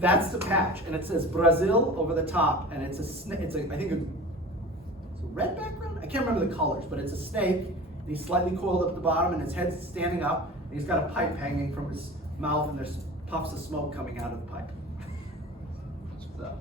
That's the patch, and it says Brazil over the top, and it's a red background? I can't remember the colors, but it's a snake, and he's slightly coiled up at the bottom, and his head's standing up, and he's got a pipe hanging from his mouth, and there's puffs of smoke coming out of the pipe. So,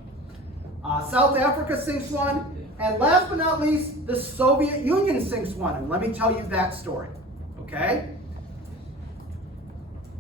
South Africa sinks one. And last but not least, the Soviet Union sinks one. And let me tell you that story, okay?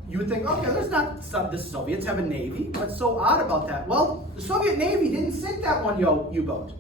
You would think, okay, the Soviets have a Navy. What's so odd about that? Well, the Soviet Navy didn't sink that one U-boat.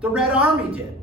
The Red Army did.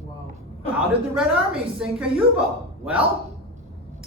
Wow. How did the Red Army sink a U-boat? Well,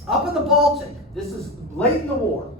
up in the Baltic, this is late in the war.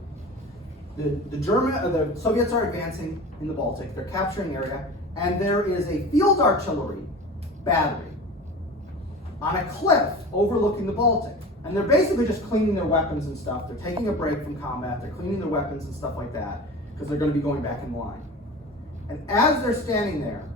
The Soviets are advancing in the Baltic. They're capturing area, and there is a field artillery battery on a cliff overlooking the Baltic. And they're basically just cleaning their weapons and stuff. They're taking a break from combat. They're cleaning their weapons and stuff like that because they're going to be going back in line. And as they're standing there,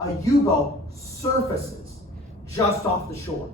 a U-boat surfaces just off the shore.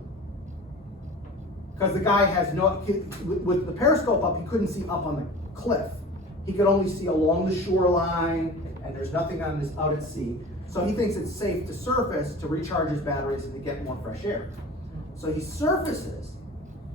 Because the guy has with the periscope up, he couldn't see up on the cliff. He could only see along the shoreline, and there's nothing on this out at sea. So he thinks it's safe to surface to recharge his batteries and to get more fresh air. So he surfaces.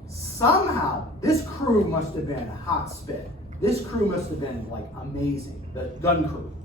Somehow, this crew must have been a hot spit. This crew must have been like amazing, the gun crew.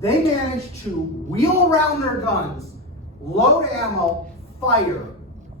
They managed to wheel around their guns, load ammo, fire,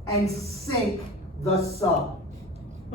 and sink the sub.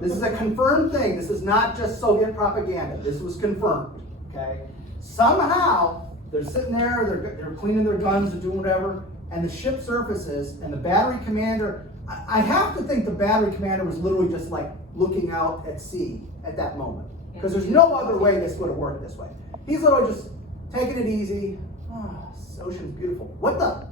This is a confirmed thing. This is not just Soviet propaganda. This was confirmed, okay? Somehow, they're sitting there, they're cleaning their guns and doing whatever, and the ship surfaces, and the battery commander, I have to think the battery commander was literally just like looking out at sea at that moment. Because there's no other way this would have worked this way. He's literally just taking it easy. Oh, this ocean's beautiful. What the?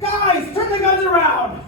Guys, turn the guns around!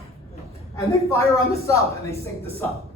And they fire on the sub and they sink the sub.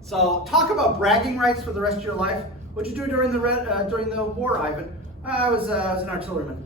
So talk about bragging rights for the rest of your life. What'd you do during the war, Ivan? I was an artilleryman.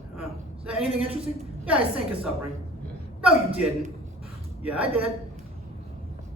Is there anything interesting? Yeah, I sank a submarine. No, you didn't. Yeah, I did.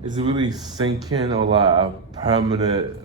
Is it really sinking or like a permanent,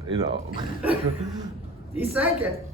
He sank it.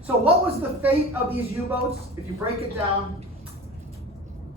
So what was the fate of these U-boats? If you break it down,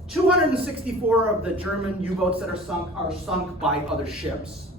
264 of the German U-boats that are sunk by other ships.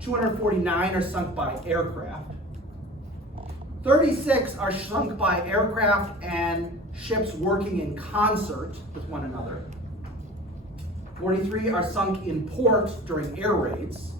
249 are sunk by aircraft. 36 are sunk by aircraft and ships working in concert with one another. 43 are sunk in port during air raids.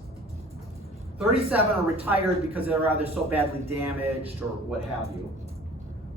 37 are retired because they're either so badly damaged or what have you.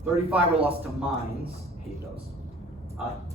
35 are lost to mines. Hate those.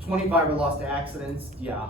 25 are lost to accidents. Yeah.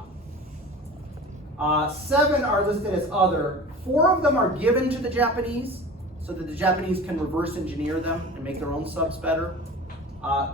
7 are listed as other. 4 of them are given to the Japanese so that the Japanese can reverse engineer them and make their own subs better.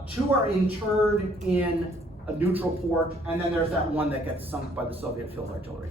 2 are interred in a neutral port, and then there's that one that gets sunk by the Soviet field artillery.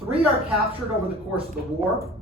3 are captured over the course of the war,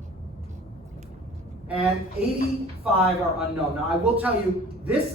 and 85 are unknown. Now I will tell you,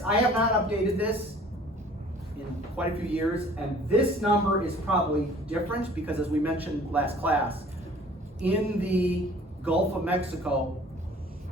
I have not updated this in quite a few years, and this number is probably different because, as we mentioned last class, in the Gulf of Mexico,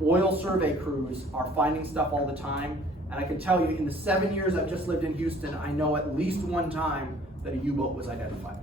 oil survey crews are finding stuff all the time. And I can tell you, in the 7 years I've just lived in Houston, I know at least one time that a U-boat was identified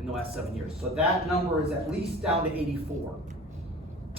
in the last 7 years. So that number is at least down to 84.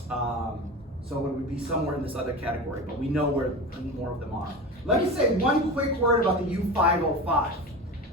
So it would be somewhere in this other category, but we know where more of them are. Let me say one quick word about the U-505.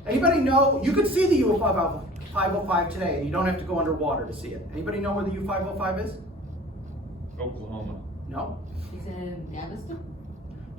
Anybody know? You could see the U-505 today, and you don't have to go underwater to see it. Anybody know where the U-505 is? Oklahoma. No? Is it in Galveston?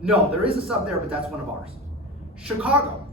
No, there is a sub there, but that's one of ours. Chicago.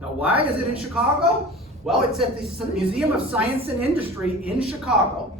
Now, why is it in Chicago? Well, it's at the Museum of Science and Industry in Chicago.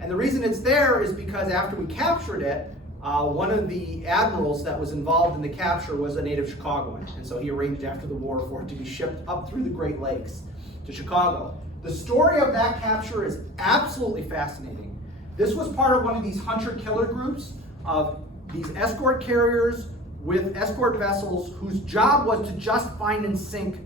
And the reason it's there is because after we captured it, one of the admirals that was involved in the capture was a native Chicagoan. And so he arranged after the war for it to be shipped up through the Great Lakes to Chicago. The story of that capture is absolutely fascinating. This was part of one of these hunter-killer groups of these escort carriers with escort vessels whose job was to just find and sink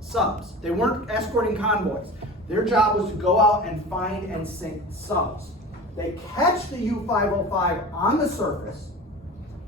subs. They weren't escorting convoys. Their job was to go out and find and sink subs. They catch the U-505 on the surface.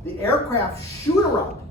The aircraft shoot her up.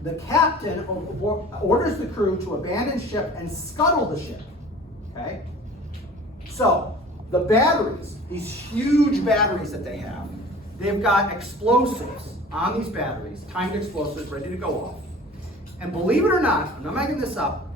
The captain orders the crew to abandon ship and scuttle the ship. Okay? So, the batteries, these huge batteries that they have, they've got explosives on these batteries, timed explosives ready to go off. And believe it or not, I'm not making this up,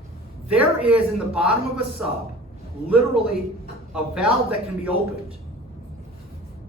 there is in the bottom of a sub literally a valve that can be opened.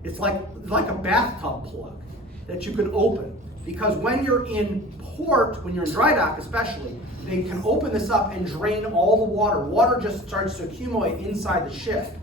It's like a bathtub plug that you can open. Because when you're in port, when you're in dry dock especially, they can open this up and drain all the water. Water just starts to accumulate inside the ship,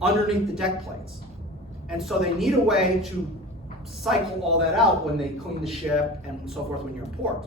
underneath the deck plates. And so they need a way to cycle all that out when they clean the ship and so forth when you're in port.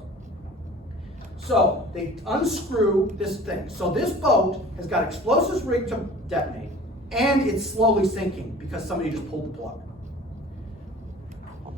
So they unscrew this thing. So this boat has got explosives rigged to detonate, and it's slowly sinking because somebody just pulled the plug.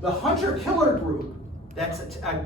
The hunter-killer group that's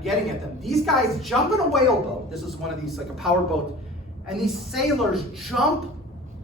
getting at them, these guys jump in a whale boat. This is one of these, like a power boat. And these sailors jump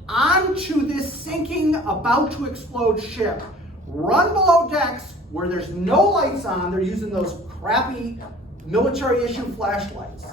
onto this sinking, about to explode ship, run below decks where there's no lights on. They're using those crappy military-issue flashlights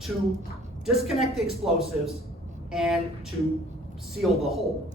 to disconnect the explosives and to seal the hole.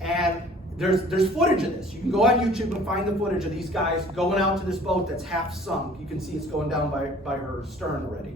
And there's footage of this. You can go on YouTube and find the footage of these guys going out to this boat that's half sunk. You can see it's going down by her stern already.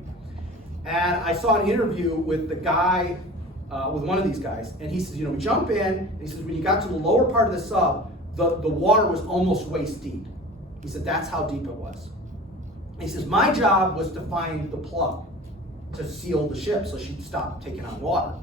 And I saw an interview with the guy, with one of these guys, and he says, you know, we jump in, and he says, when you got to the lower part of the sub, the water was almost waist deep. He said, that's how deep it was. And he says, my job was to find the plug to seal the ship so she'd stop taking on water.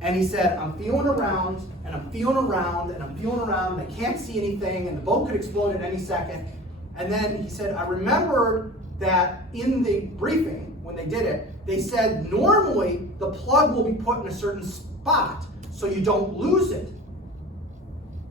And he said, I'm feeling around, and I'm feeling around, and I'm feeling around, and I can't see anything, and the boat could explode at any second. And then he said, I remembered that in the briefing, when they did it, they said normally the plug will be put in a certain spot so you don't lose it.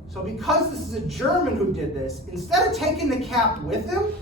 So because this is a German who did this, instead of taking the cap with him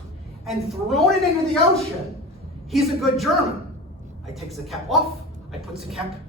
and throwing it into the ocean, he's a good German. I takes the cap off, I puts the cap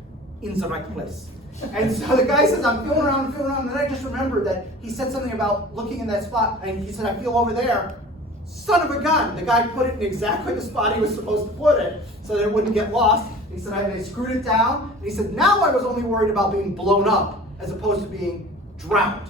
in the right place. And so the guy says, I'm feeling around, and then I just remembered that he said something about looking in that spot, and he said, I feel over there. Son of a gun, the guy put it in exactly the spot he was supposed to put it so that it wouldn't get lost. He said, I screwed it down, and he said, now I was only worried about being blown up as opposed to being drowned.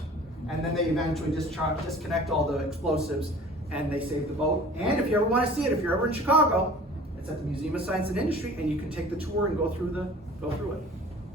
And then they eventually disconnect all the explosives, and they save the boat. And if you ever want to see it, if you're ever in Chicago, it's at the Museum of Science and Industry, and you can take the tour and go through it.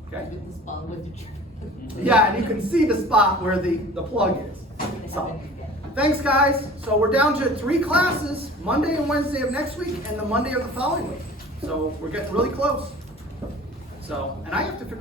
Okay? With the spot with the tree. Yeah, and you can see the spot where the plug is. So, thanks guys. So we're down to 3 classes, Monday and Wednesday of next week, and the Monday of the following week. So we're getting really close. So, and I have to figure